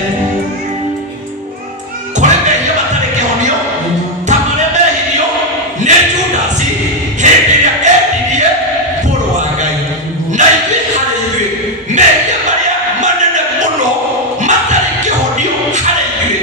kũrĩ mehia matarĩ kĩhonio ta marĩa mehirio nĩ Judasi hĩndĩ ĩrĩa endirie mũrũ wa Ngai na ithuĩ harĩ ithuĩ mehia marĩa manene mũno matarĩ kĩhonio harĩ ithuĩ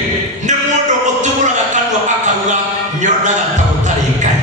nĩ mũndũ ũtumũraga kanua akauga nyonaga ta gũtarĩ Ngai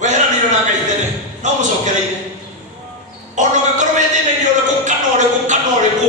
weheranĩirwo na Ngai tene no mũcokereire ona ũngĩkorwo wĩ thĩna-inĩ ũrĩkũ kana ũrĩkũ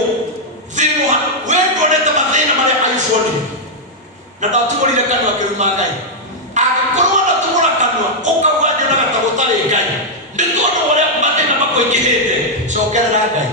thĩna wĩndonete mathĩna marĩa Ayubu na ndatumũrire kanua akĩruma Ngai angĩkorwo ndatumũra kanua ũkauga nyonaga ta gũtarĩ Ngai nĩ tondũ ũrĩa mathĩna makũingĩhĩte cokerera Ngai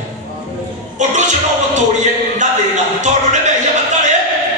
ũndũ ũcio no gũtũrie na thĩna tondũ nĩ mehia matarĩ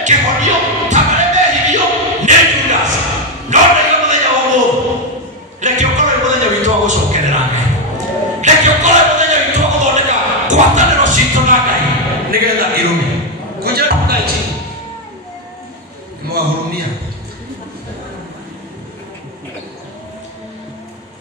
kĩhonio ta marĩa mehirio nĩ Judasi no ndaiga mũthenya wa ũmũthĩ reke ũkorwo wĩ mũthenya witũ wa gũcokerera Ngai reke ũkorwo wĩ mũthenya witũ wa gũthondeka ngwatanĩro citũ na Ngai nĩgetha ĩrũme kuja Ngai chini nimewahurumia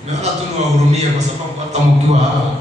na hata tunawahurumia kwa sababu hata mkiwa hapa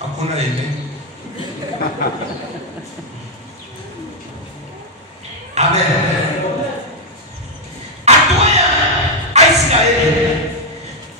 hakuna amen. Amen. Atuaya Israeli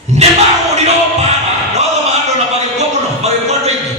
ni mahuriro bara no mahando na bagikuwa muno bagikuwa wengi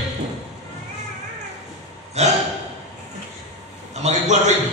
na bagikuwa wengi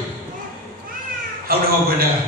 hau nĩ gwakwendaga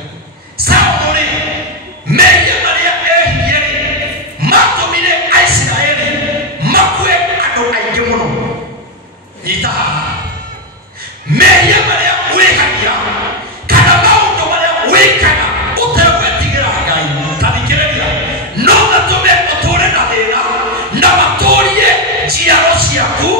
Saũlũ mehia marĩa ehirie matũmire Aisiraeli makue andũ aingĩ mũno nyita haha mehia marĩa wĩhagia kana maũndũ marĩa wĩkaga ũtegwĩtigĩra Ngai ta thikĩrĩria no matũme ũtũũre na thĩna na matũũrie njiaro ciaku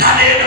na thĩna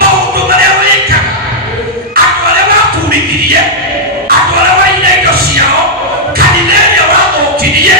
maũndũ marĩa wĩkaga andũ arĩa wakumithirie andũ arĩa waina indo ciao kanitha ĩrĩa wathũkirie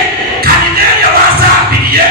kanitha ĩrĩa wacambirie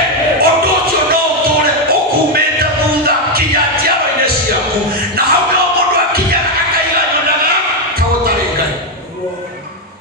ũndũ ũcio no ũtũũre ũkumĩte thutha kinya njiaro-inĩ ciaku na hau nĩho mũndũ akinyaga akaiga nyonaga ta gũtarĩ Ngai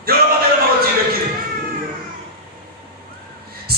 nĩũrĩa mathĩna magũtindĩkire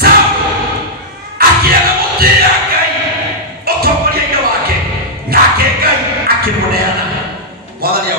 Saũlũ akĩaga gũtĩĩa Ngai ũtongoria-inĩ wake nake Ngai akĩmũneana mwathani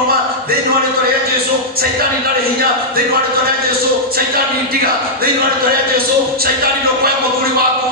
Roma, they know what to Jesu, Satan Nariya, they know what to Jesu, Satan Diga, they know what to Jesu, Satan no Pamuri Wako.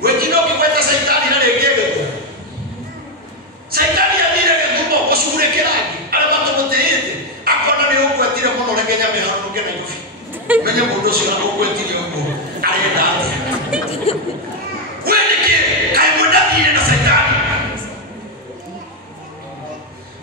When you know what the Satan in a gave Satan didn't do what you would get. I want to put it. I can't know what the one again. I have to get a many of those who are going to you. I am not. When the king, I would not be in a Satan.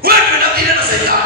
When would not be in a Satan?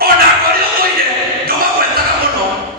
Oh, not what you're doing. No one will talk about.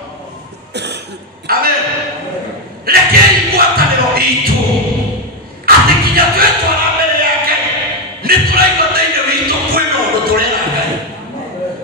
Amen. Let me go up and eat too. I think you have to America. Nitulai batai na wito kueno dotolera kai.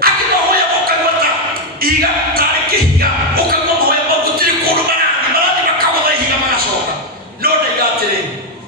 Aki mo hoya bokamata iga tariki higa okamo hoya bokutiri kuno mana ni malani makawada higa mana soka. No de gatere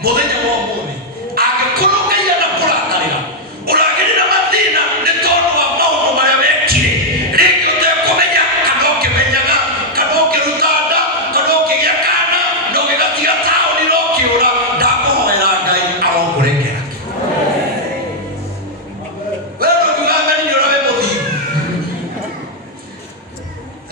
modenya mo mome. Ake kuno kaya na pura tarira. Ora kene na madina netono wa pauno mara vekire. Rekio te komenya kanoke menyaga kanoke rutada kanoke yakana no gegatia tao ni roki ora dako hoya gai aro kureke.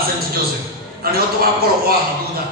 Saint Joseph and the Ottoman Wahamuda.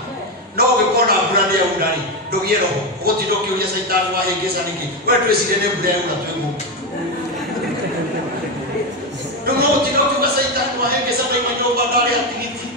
No, we call our brother Udari, Dogiero, what you do, Satan, Wahisaniki, where do you see the name of no, no, you know, Satan, Wahisaniki, when you are very activity.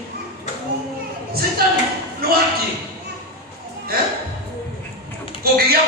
Satan, no acting. Eh? Kogiam,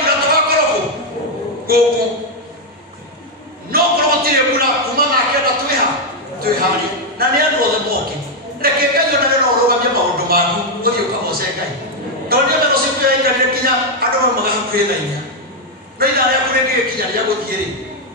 Go. No, Protira, Kumana, to Hari, Nania was a walking. The Kaka, no, about Tomago, what you come on second. Don't you ever see Kenya? I don't know how to feel like you. Right now, I couldn't get Kenya, would hear it.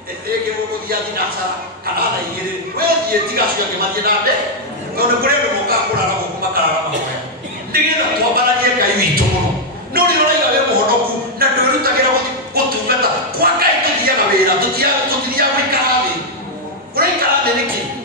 And they came over the Adinasa, Canada, here. Where the Tigasha, the Matinabe? Don't the Greg Mokapura, Makara. Digger, Wabana, Kayuito. No, you like a Monoku, not to look at what to better. What I took the Yamavera, to the Yamikabi. Great Canadian.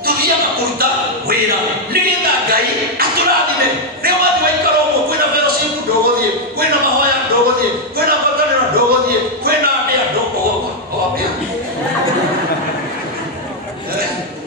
To the Yamakuta, Wera, Nina Gai, Aturadi, they want to wake up when a Verosim Dogodi, when a Mahoya Dogodi, when a Patana Dogodi, when a Dea Dogo.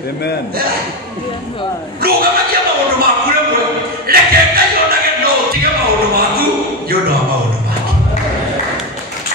Amen. Look at the Maku, let them know Tiamaku, you know about the Maku.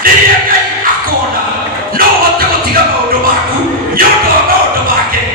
They Akona, no what the Tiamaku, you know about the market.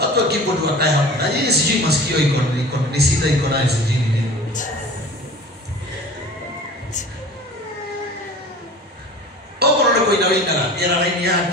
Watu wakipo tu wakae hapa. Na yeye sijui masikio iko ni sida iko nayo sijui nini. Opo ndio kwa inawinda era laini yake.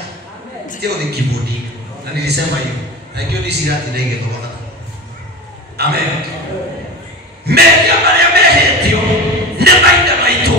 Sio ni kibodi. Na nilisema hiyo. Haikio ni sirati ndege toka. Amen. Media Maria mehetio. Nemaida maito.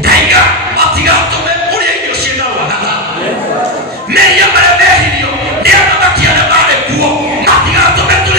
Daiga matigato me uri ndio shida wana. Media Maria mehetio. Ndio mabakia na bale kuo. Matigato me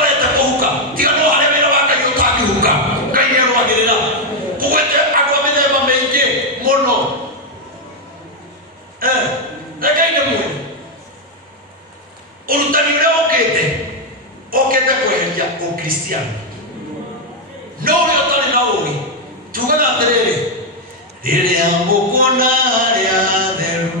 iria mukona ria theru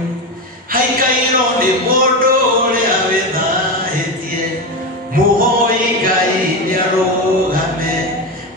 haikairo ni mundu ria withahitie muhoi Ngai niarugame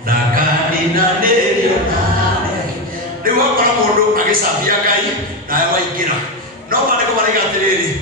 na kanina nirio nare riu wakora mundu agisambia Ngai nawe waingira no mariko mariga atiriri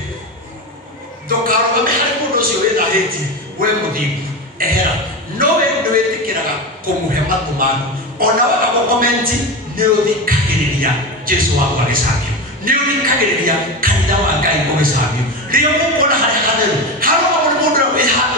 ndukarugame hari mundu ucio withahitie we muthingu ehera no we ndwitikiraga kumuhe matu maku ona waga komenti ni uthikagiriria Jesu wakwa agisambio ni uthikagiriria kanitha wa Ngai ugisambio rio mukona hari hatheru haroma mundu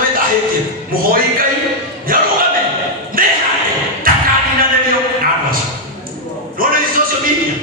withahitie muhoi Ngai niarugame nehande takanina nirio nabaso rona social media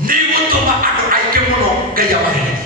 ni gutuma andu aingi muno Ngai amahereri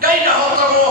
Ngai ndahotago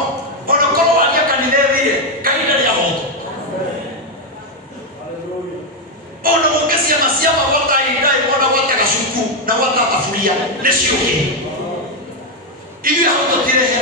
ona korwo wagia kanitha thire Ngai ndari ahoto ona mungecia maciama gwata Ngai ona gwata gacuku na gwata taburia niciuki ithuĩ hau tũtirehe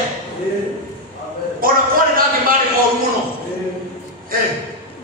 ona kwari na angĩ marĩ moru mũno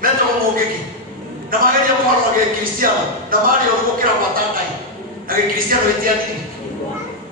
metagwo mũngĩki na mageria kwarwo gĩkristiano na marĩ oru gũkĩra gwata Ngai na gĩkristiano gĩtiathiri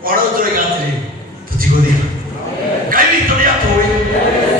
ona rĩu tũrauga atĩrĩ tũtigũthira Ngai witũ nĩatũĩ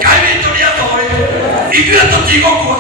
Ngai witũ nĩatũĩ ithuĩ tũtigũkua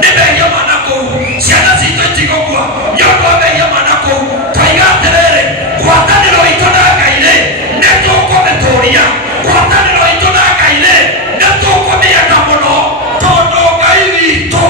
nĩ mehia mana kũu ciana citũ itigũkua nĩũndũ wa mehia mana kũu twaiga atĩrĩrĩ ngwatanĩro itũ na Ngai-rĩ nĩtũkũmĩtũria ngwatanĩro itũ na Ngai-rĩ nĩtũkũmĩenda mũno tondũ Ngai witũ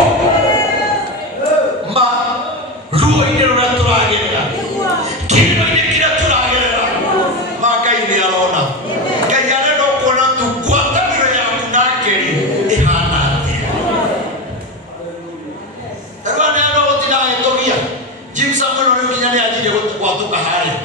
ma ruo-inĩ rũrĩa tũragerera kĩrĩro-inĩ kĩrĩa tũragerera ma Ngai nĩarona Ngai arenda kuona tu ngwatanĩro yaku nake-rĩ ĩhana atĩa rĩu aneno gũtinahĩtũgia James Samuel rĩu kinya nĩanjirie gwatũka harĩa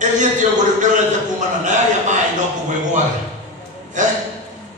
ethiĩte ũguo rĩu ndĩrorete kumana na yarĩa maĩ no kũgwe gwage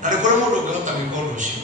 na nĩ kũrĩ mũndũ ũngĩhota gwĩka ũndũ ũcio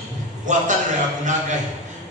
ngwatanĩro yaku na Ngai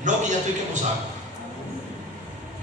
no nginya tuĩke mũcako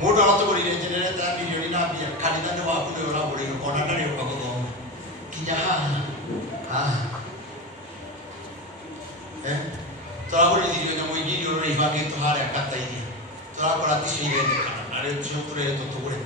mũndũ aratũgũrĩire njenereta ya milioni na mbia kanitha nĩ waku nĩwe ũragũrĩirwo ona ndarĩ ũka gũthoma kinya haha tũragũrĩithirio nyamũ ingĩ iria ũrora ibangĩtwo harĩa kata-inĩ tũrakora ticio irendekana na rĩu ticio tũreretwo tũgũre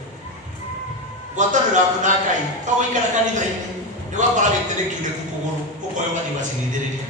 ngwatanĩro yaku na Ngai to gũikara kanitha-inĩ nĩ wakora gĩtĩrĩ kiunĩku kũgũrũ ũkoya ũgathiĩ ũgacinithĩrĩria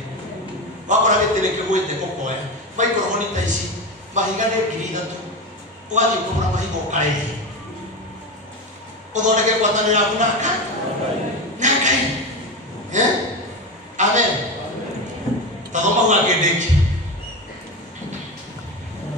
wakora gĩtĩrĩ kĩgwĩte ũkoya maikrofoni ta ici mahiga nĩ 3,000 ũgathiĩ ũkagũra mahiga ũkarehe ũthondeke ngwatanĩro yaku na Ngai amen tathoma hau angĩndĩki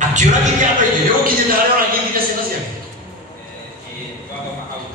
akĩũragithia andũ aingĩ nĩgũkinyĩte harĩa ũragithia ciana ciake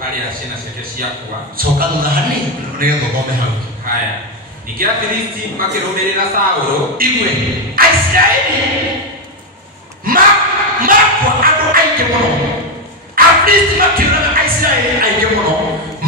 harĩa ciana ciake ciakua coka thutha hanini nĩgetha ũthome hau haya ningĩ Afilisti makĩrũmĩrĩra Saũlũ igwe Aisiraeli makwa andũ aingĩ mũno Afilisti makĩũraga Aisiraeli aingĩ mũno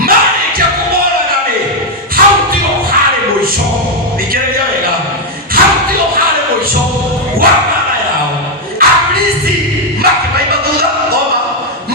marĩkia kũmoraga-rĩ hau tigo harĩ mũico thikĩrĩria wega hau tigo harĩ mũico wa mbara yao Afilisti makĩmaima thutha thoma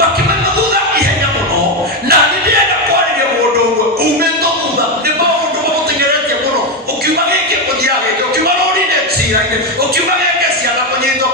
makĩmaima thutha ihenya mũno na nĩndĩrenda kwarĩria mũndũ ũmwe umĩtwo thutha nĩ maũndũ mamũtengeretie mũno ũkiuma gĩkĩ ũthiaga gĩkĩ ũkiuma rũri-inĩ cira-inĩ ũkiuma gĩkĩ ciana kũnyitwo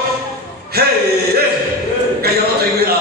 Ngai arotũiguĩra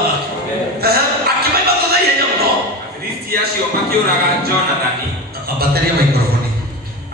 tha akĩmaima thutha ihenya mũno Afilisti acio makĩũraga Jonathani ambatĩria maikrofoni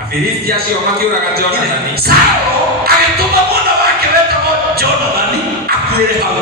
Afilisti acio makĩũraga Jonathani Saũlũ agĩtũma mwana wake wetagwo Jonathani akuĩre hau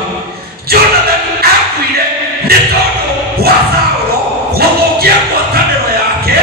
Jonathani akuire nĩ tondũ wa Saũlũ gũthũkia ngwatanĩro yake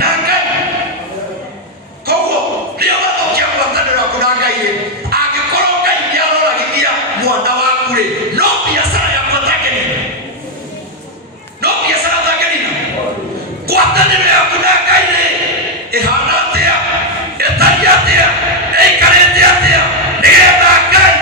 na Ngai koguo rĩrĩa wathũkia ngwatanĩro yaku na Ngai-rĩ angĩkorwo Ngai nĩaroragithia mwana waku-rĩ no biacara yaku atangĩnina no biacara atangĩnina ngwatanĩro yaku na Ngai-rĩ ĩhana atĩa ĩtariĩ atĩa ĩikarĩte atĩa nĩgetha Ngai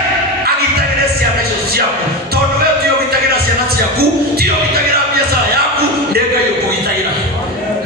agitagĩre ciana icio ciaku tondũ we tio ũgitagĩra ciana ciaku tio ũgitagĩra biacara yaku nĩ Ngai ũkũgitagĩra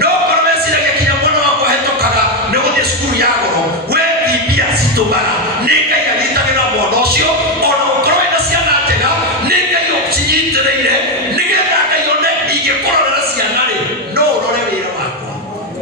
no korwo weciragia kinya mwana wakwa hetũkaga nĩ gũthiĩ cukuru ya goro we ti mbia citũmaga nĩ Ngai agitagĩra mwana ũcio ona gũkorwo wĩna ciana njega nĩ Ngai ũcinyitĩrĩire nĩgetha Ngai one ingĩkũrorera ciana-rĩ no ũrore wĩra wakwa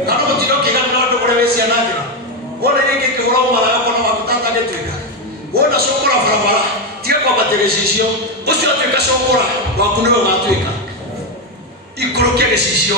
na no gũtirĩ ũkĩganĩra ũndũ ũrĩa wĩ ciana njega wona gĩkĩ kĩgũra ũmara yakona waku tatagĩtuĩka wona cũkũra barabara tiga kwambatĩria cicio ũcio atuĩka cũkũra waku nĩwe ũgatuĩka ikurukia gicicio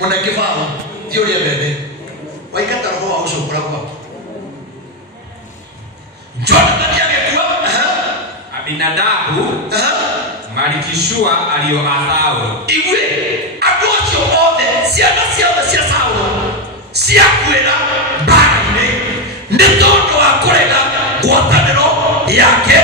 munenge baba thiuria bebe waikata roho wa ucukura kwa Jonathan agekua Abinadabu Malikishua alio Athao igwe andũ acio othe ciana ciothe cia Saũlũ ciakuĩra mbara-inĩ nĩ tondũ wa kũrega ngwatanĩro yake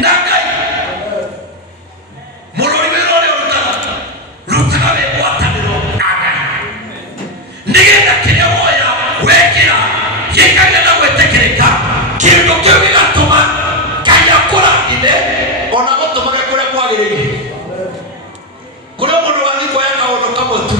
na Ngai. Mũrori wĩra ũrĩa rutaga wĩ ngwatanĩro na Ngai nĩgetha kĩrĩa woya wekĩra gĩkagĩa na gwĩtĩkĩrĩka kĩndũ kĩu gĩgatũma Ngai akũrathime ona gũtũmaga kũrĩa kwagĩrĩire. Kũrĩa mũndũ wathiĩ kuoya kaũndũ kamwe tu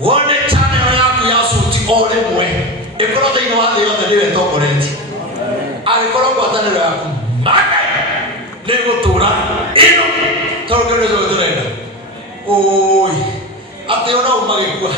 wone channel yaku ya suti o rĩmwe ĩkorwo thĩinĩ wa thĩ yothe nĩwe ĩtongoretie agĩkorwo ngwatanĩro yaku Ngai nĩ gũtũra ĩno tondũ kĩndũ gĩothe tũrenda oi atĩ ona umagĩkua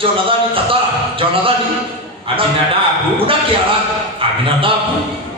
Jonathani tatara Jonathani Abinadabu unakiara Abinadabu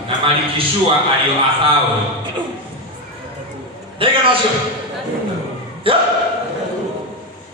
na Malikishua alio Athao ndege nacio ya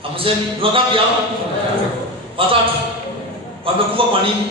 amsemi wakati hao watatu wamekufa kwa nini?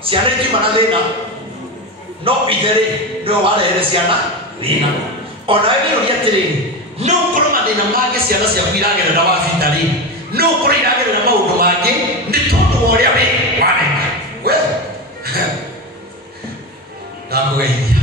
Ciana ingĩ manathĩna no itherĩ nĩo warehere ciana thĩna. Ona wewe nĩũria atĩrĩrĩ no ũkorwo mathĩna mangĩ ciana ciaku iragerera wabitarĩ no ũkorwo iragerera maũndũ mangĩ nĩ tondũ wa ũrĩa we waneka we ndakũgeithia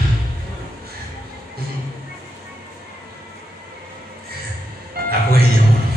ndakũgeithia mũno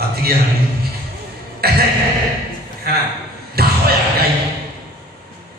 watigia ndahoya Ngai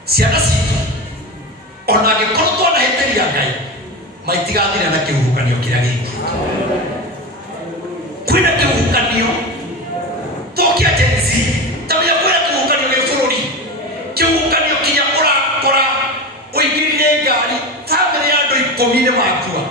ciana citũ ona angĩkorwo twanahĩtĩria Ngai maitigathire na kĩhuhũkanio kĩrĩa gĩkĩ kwĩna kĩhuhũkanio tũkia Gen Z tamenya kwĩna kĩhuhũkanio gĩ bũrũri kĩhuhũkanio kinya ũrakora ũingĩrire ngari famĩlĩ ya andũ 10 nĩ makua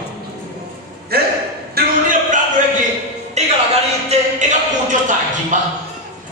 ndĩronire brando ĩngĩ ĩgaragarĩte ĩgakũnjwo ta ngima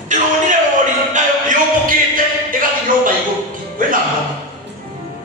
ndĩronire rori nayo yũmbũkĩte ĩgathiĩ nyũmba igũrũ wĩna ngoma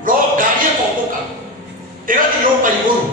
no ngari ĩkombũka ĩgathiĩ nyũmba igũrũ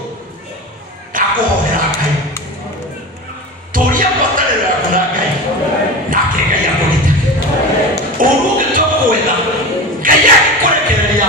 ndakũhoera Ngai tũria ngwatanĩro yaku na Ngai nake Ngai akũgitagĩre ũru ũngĩtũkwetha Ngai agĩkũrekereria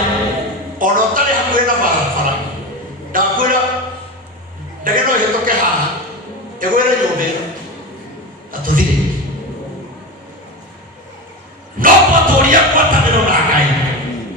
ona ũtarĩ hakuhĩ na barabara ndakwĩra ndege no ĩhĩtũke haha ĩgwĩre nyũmba ĩno na tũthire no twatũria ngwatanĩro na Ngai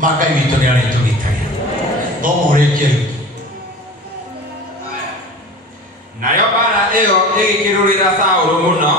ma Ngai witũ nĩ arĩtũgitagĩra no mũrĩkie nayo bara ĩyo ĩgĩkĩrũrĩra Saũlũ mũno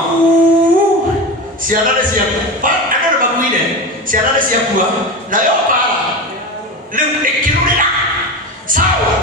ciana nĩ ciakua andũ nĩ makuire ciana nĩ ciakua nayo bara rĩu ĩkĩrũrĩra Saũlũ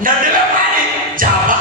na nĩwe warĩ njamba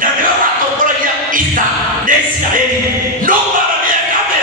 na nĩwe watongoragia ita nĩ Isiraeli no bara nĩekame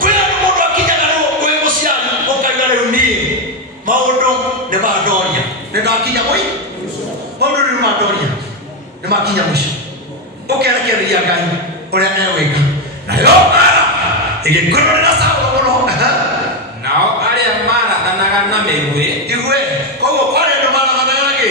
kwĩna mũndũ akinyaga kwĩ mũciari ũkauga rĩu niĩ maũndũ nĩ mandoria nĩndakinya maũndũ nĩ mandoria nĩ makinya mũico ũkerekereria Ngai ũrĩa egwĩka nayo bara ĩgĩkũrũrĩra Saũlũ mũno nao arĩa marathanaga na mĩguĩ igwe koguo kwarĩ andũ marathanaga kĩ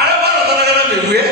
arĩa marathanaga na mĩguĩ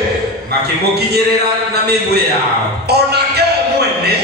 makĩmũkinyĩrĩra na mĩguĩ yao onake mwene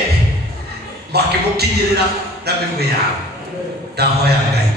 makĩmũkinyĩrĩra na mĩguĩ yao ndahoya Ngai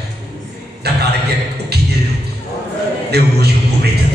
ndakareke ũkinyĩrĩrwo nĩ ũndũ ũcio kumĩte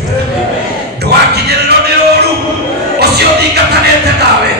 ndũgakinyĩrĩrwo nĩ ũru ũcio ũthingatanĩte nawe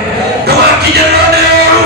ndũgakinyĩrĩrwo nĩ ũru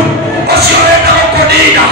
ũcio ũrenda gũkũnina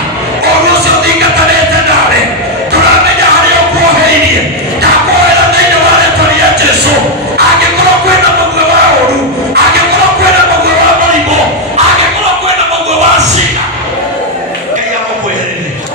ũru ũcio ũthingatanĩte nawe ndũramenya harĩa ũkuoheirie ndakuohera thĩinĩ wa rĩĩtwa rĩa Jesũ angĩkorwo kwĩna mũguĩ wa ũru angĩkorwo kwĩna mũguĩ wa mũrimũ angĩkorwo kwĩna mũguĩ wa cira Ngai agũkwehereria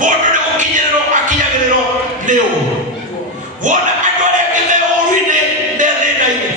mũndũ nĩ gũkinyĩrĩrwo akinyagĩrĩrwo nĩ ũru wona andũ arĩa angĩ me ũru-inĩ me thĩna-inĩ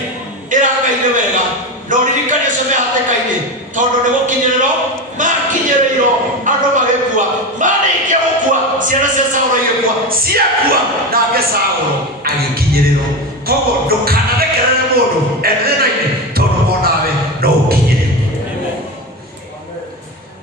ĩra Ngai nĩ wega no ririkania acio me hatĩka-inĩ tondũ nĩ gũkinyĩrĩrwo makinyĩrĩirwo andũ magĩkua marĩkia gũkua ciana cia Saũlũ igĩkua ciakua nake Saũlũ agĩkinyĩrĩrwo koguo ndũkanarekerere mũndũ e thĩna-inĩ tondũ onawe no ũkinyĩrĩrwo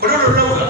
kũrĩ ũndũ ũrauga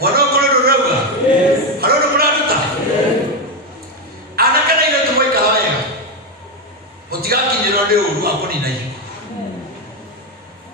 mwana kũrĩ ũndũ ũrauga harĩ ũndũ mũraruta anake na airĩtu mwaikara wega wakoni na hiko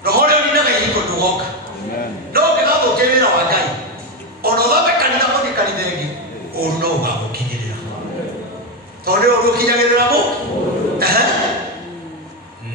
rohore ni na hiko tugoka no ke gabo kewira wa Ngai ono thabe kanitha ko kanithengi ono ga gukinyirira tonde urukinyagirira mu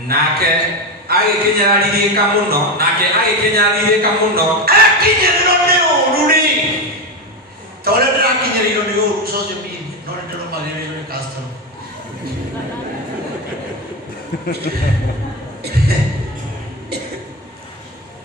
nake agikinyaririka muno akinyirira ni ururi tonde ndakinyirira ni uru social media no ndero magirira customer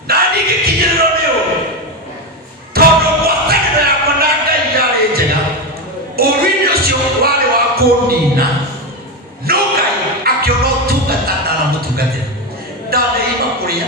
nani kikinyirira ni uru tonde wataka ya konanga yale njega urinyo sio wale wa kunina nukai akiono tugata na mutugatira ndane ima kuria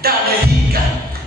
ndane hinga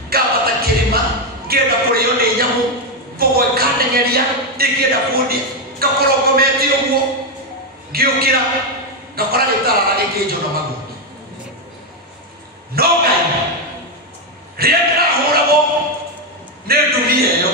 kabata kirima ngenda kurio ni nyamu bogo kanengeria ngenda kundi gakorogo meti uguo ngiukira gakora gitara na gikinjo na magu nukai rienda hurabo ne dumie yo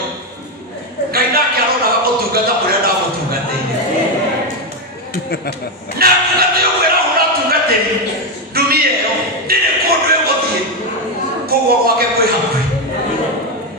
kaina kiarona gakutungata kuria na mutungateire na tugate uwera hura tugate dumie yo ndine kundu egothie kugwa gwake kwi hamwe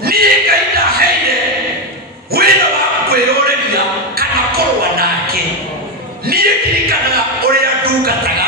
ni kaina heire wira wa kwirorenia kana korwa nake ni kirikanaga uria ndungataga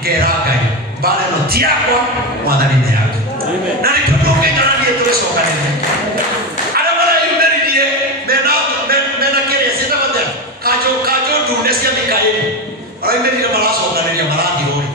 ngera Ngai mbare no tiakwa mwathani ni yake na ni tundu nginyaranie tugicokanire ara mara yumeririe mena kiria sita bathe kajo ndune cia Mikaeli ara yumeririe maracokanĩria marathirori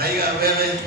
raiga wewe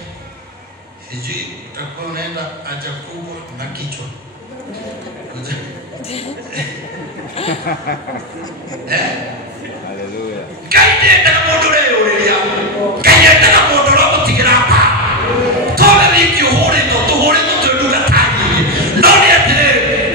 sijui utakuwa unaenda haja kubwa na kichwa Hallelujah. kaitenda mundu reyuriria kaitenda mundu ro gutigira pa tole wiki uhurito tuhurito tunduga tani noni atire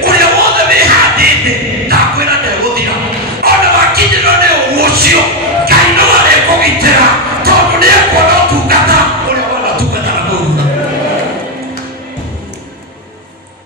uria wothe wihandite ndakwira ndeguthira ona wakinyirwo ni ugucio Ngai no arikugitira tondu ni ekuona utungata uria wona tungata na mundu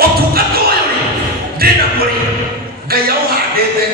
utungata uyu ndina muri Ngai auhandite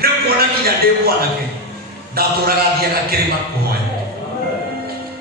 ni kuona kinya ndi mwanake ndaturaga thiaga kirima kuhoya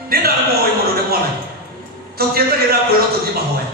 ndina muhoya mundu ni mwanake tutietagira kwira tuthi mahoya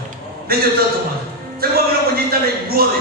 nithu tutuma tegwa bila kunyitana ibuothe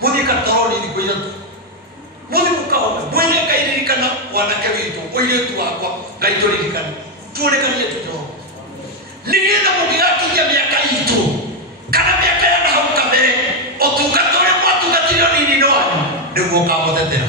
muthi katoroni ni kuira tu muthi mukaona mwenye kairirikana wanake witu oiretu wakwa Ngai turirikana tuonekanie tuto nigetha mugigakinya miaka itu kana miaka ya hau kabere otungata uria mwatungatirio nini no anyu niguo kamutetera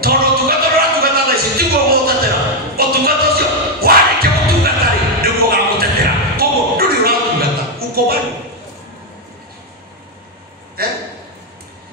tondu tungatorora tungata tha ici tiguo mutetera otungata ucio warike mutungatari niguo gamutetera koguo nduri uratungata uko bado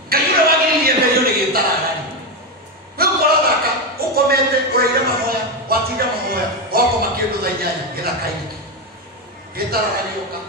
kayura wagiririe mberio ni gitararari we gukora thaka ukomete ureire mahoya watinda mahoya wakoma kindu tha inyanya githaka-ini gitararari uka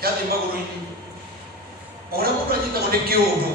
kiathi maguru-ini ona mundu anyitagwo ni kiundu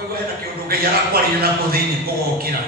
koguo hena kiundu Ngai arakwarire na muthini kugokira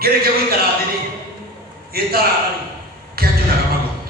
ngirike guikara thini gitararari kianjunaga maguru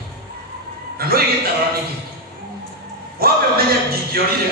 na no gitararari ki wabe umenye ndingĩorire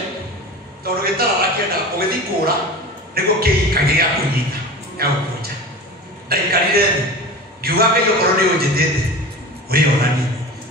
tondu gitarara kienda ugithi kura niguo kiikagia gia kunyita ya ukuja ndaikarire thi ngiuga Ngai okorwo ni unjithite wionani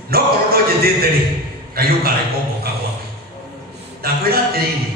no korwo no njithite ri Ngai ukareka ũgoka gwake ndakwĩra atĩrĩrĩ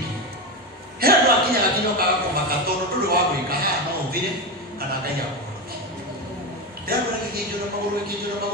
he andũ akinyaga kinyokaga kũmaka tondu ndũrĩ wa gwĩka haha no ũthire kana Ngai akũhonokie ndĩrona gĩkĩnjũra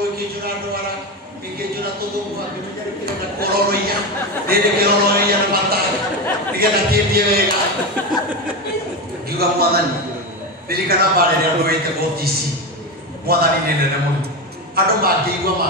gĩkĩnjũra ndwara gĩkĩnjũra tũthũngũ ngĩmenyarĩkĩra kũroroia rĩrĩ kĩroroia na matanga nĩgetha kĩndie wega ngiuga mwathani ririkana mbara ĩrĩa andũ wĩtagwo TC mwathani nĩ nene mũno andũ mangĩigua ma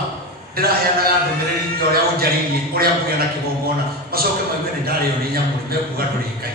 ndĩraheanaga ndũmĩrĩri ya ũrĩa ũnjarĩirie ũrĩa kũgĩa na kĩgongona macoke maigue nĩ ndarĩo nĩ nyamũ mekuga ndũrĩ Ngai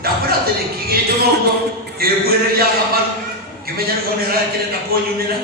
ndakwĩra atĩ nĩ kĩgĩnjũma mũno gĩkuhĩrĩria hamaru ngĩmenya nĩho nĩ harakĩrenda kũnyunĩra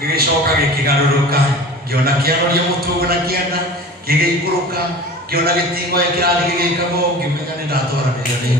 gĩgĩcoka gĩkĩgarũrũka ngĩona kĩaroria mũtũgũ na kĩanda gĩgĩikũrũka ngĩona gĩtingo kĩrathi gĩgĩkagwo ngĩmenya nĩ ndatwaranĩria nĩ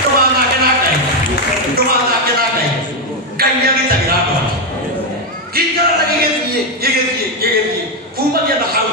ndũgathake na Ngai ndũgathake na Ngai Ngai nĩ agĩtagĩra andũ ake gĩikaraga gĩgĩthiĩ kumagia na hau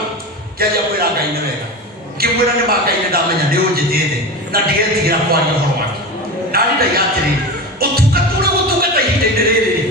kĩanjia kwĩra Ngai nĩ wega ngĩmwĩra nĩ ma Ngai nĩ ndamenya nĩ ũnjĩtĩte na ndigetigĩra kwaria ũhoro wake nani ndaiga atĩrĩrĩ ũtungata ũrĩa gũtungata ihinda-inĩ rĩrĩ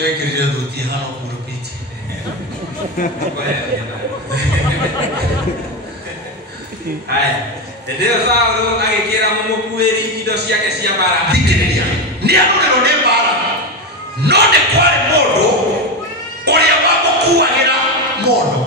nginya wekirire thuti hano pulpit ndio Paulo agikira mumukuiri indo ciake cia bara thikiriria ni anurero ni bara no ni kwari mundu uria wamukuagira mundu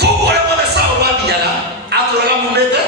koguo uria wothe Saul wathiaga aturaga mumite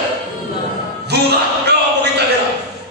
thutha no wamugitagira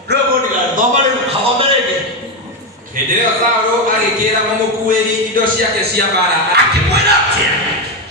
no mundigari thoma riu hathome ringi ndio Paulo agikira mumukuiri indo ciake cia bara akimwira atia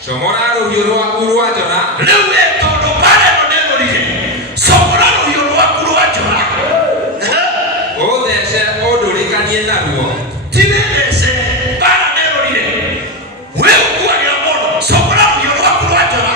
comora ruhiu rwaku rwa njora riu tondu bara ino ndinurire comora ruhiu rwaku rwa njora uthece undurikanie naruo tirithece bara ndinurire we ukuagira mundu comora ruhiu rwaku rwa njora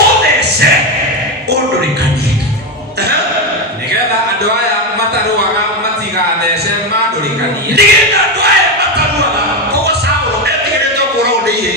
uthece undurikanie nigetha andu aya mataruaga matigathece mandurikanie nigetha andu aya mataruaga koguo Saul etigirite kuragwo ni ihi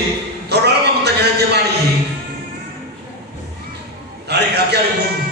tondu aria mamutengeretie mari ihi akiari mundu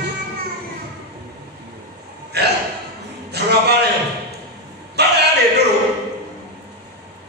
tarora bara yarĩ ndũrũ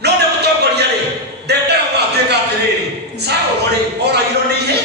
no nĩ mũtongoria rĩ ndendaga gwatuĩka atĩrĩrĩ Saul rĩ oragirwo nĩ ihe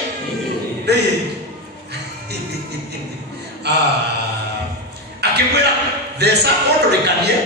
akĩmwĩra theca ũndũrĩkanie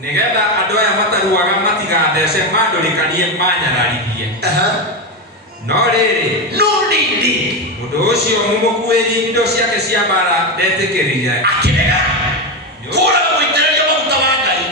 nigetha andu aya mataruaga matigathece mandurikanie manyararithie no rĩrĩ mundu ucio mumukuiri indo ciake cia bara ndetikirire akĩrega kũraga gũitĩrĩria maguta wa Ngai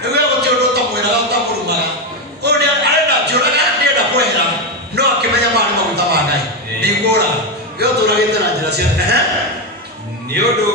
nĩguo gũtirĩ ũndũ ũtamwĩraga ũtamũrumaga ũyũ nĩ arenda njũraga nĩenda kwehera no akĩmenya marĩ maguta ma Ngai nĩkũraga we ũtũragĩte na njĩra cia nĩ ũndũ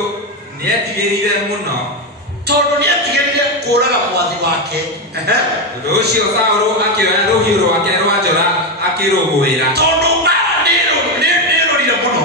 nĩetigĩrire mũno tondu nĩetigĩrire kũraga mwathi wake ũndũ ũcio Saũlũ akĩoya rũhiũ rwake rwa njora akĩrũgũĩra tondu nĩrũrire mũno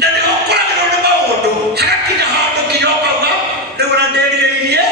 na nĩgũkũragĩrwo nĩ maũndũ hagakinya handũ kĩyokauga rĩu na ndĩrirĩirie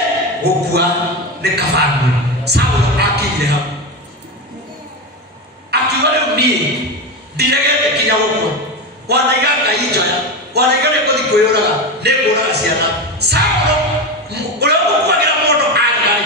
gũkua nĩ kabangu Saũlũ akĩire hau akiuga rĩu niĩ ndiregete kinya gũkua wanaiga Ngai njoya wanaiga nĩngũthiĩ kwĩyũraga nĩngũraga ciana Saũlũ ũrĩa ũkuagĩra mũndũ arĩ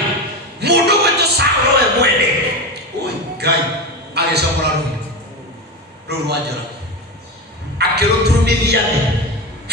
mũndũ gwĩtũ Saũlũ we mwene Ngai agĩcomora rũu rwa njora akĩrũturumithia thĩ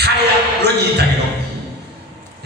harĩa rũnyitagĩrwo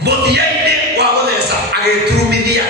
mũthia-inĩ wa gũtheca agĩturumithia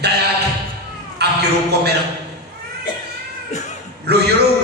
nda yake akĩrũkomera rũhiũ rũu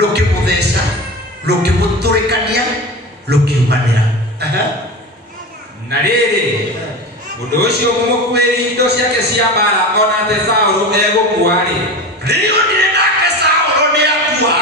rũkĩmũtheca rũkĩmũtũrĩkania rũkiumanĩra na rĩrĩ mũndũ ũcio mũmukuĩri indo ciake cia bara ona atĩ Saũlũ egũkua-rĩ rĩonire nake Saũlũ nĩakua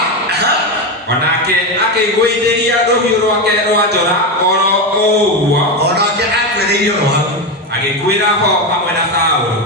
onake akĩigũithĩria rũhiũ rwake rwa njora oro ũguo onake akwĩrĩire oro hau agĩkuĩra ho hamwe na Saũlũ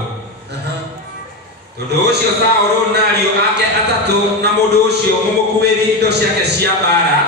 tondũ ũcio Saũlũ na ariũ ake atatũ na mũndũ ũcio mũmukuĩri indo ciake cia bara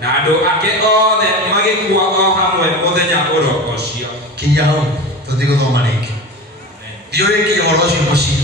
na andũ ake othe magĩkua o hamwe mũthenya ũro ũcio kinya hau tũthiĩ gũthoma rĩngĩ thiĩ ũrĩkie ũhoro ũcio mũciĩ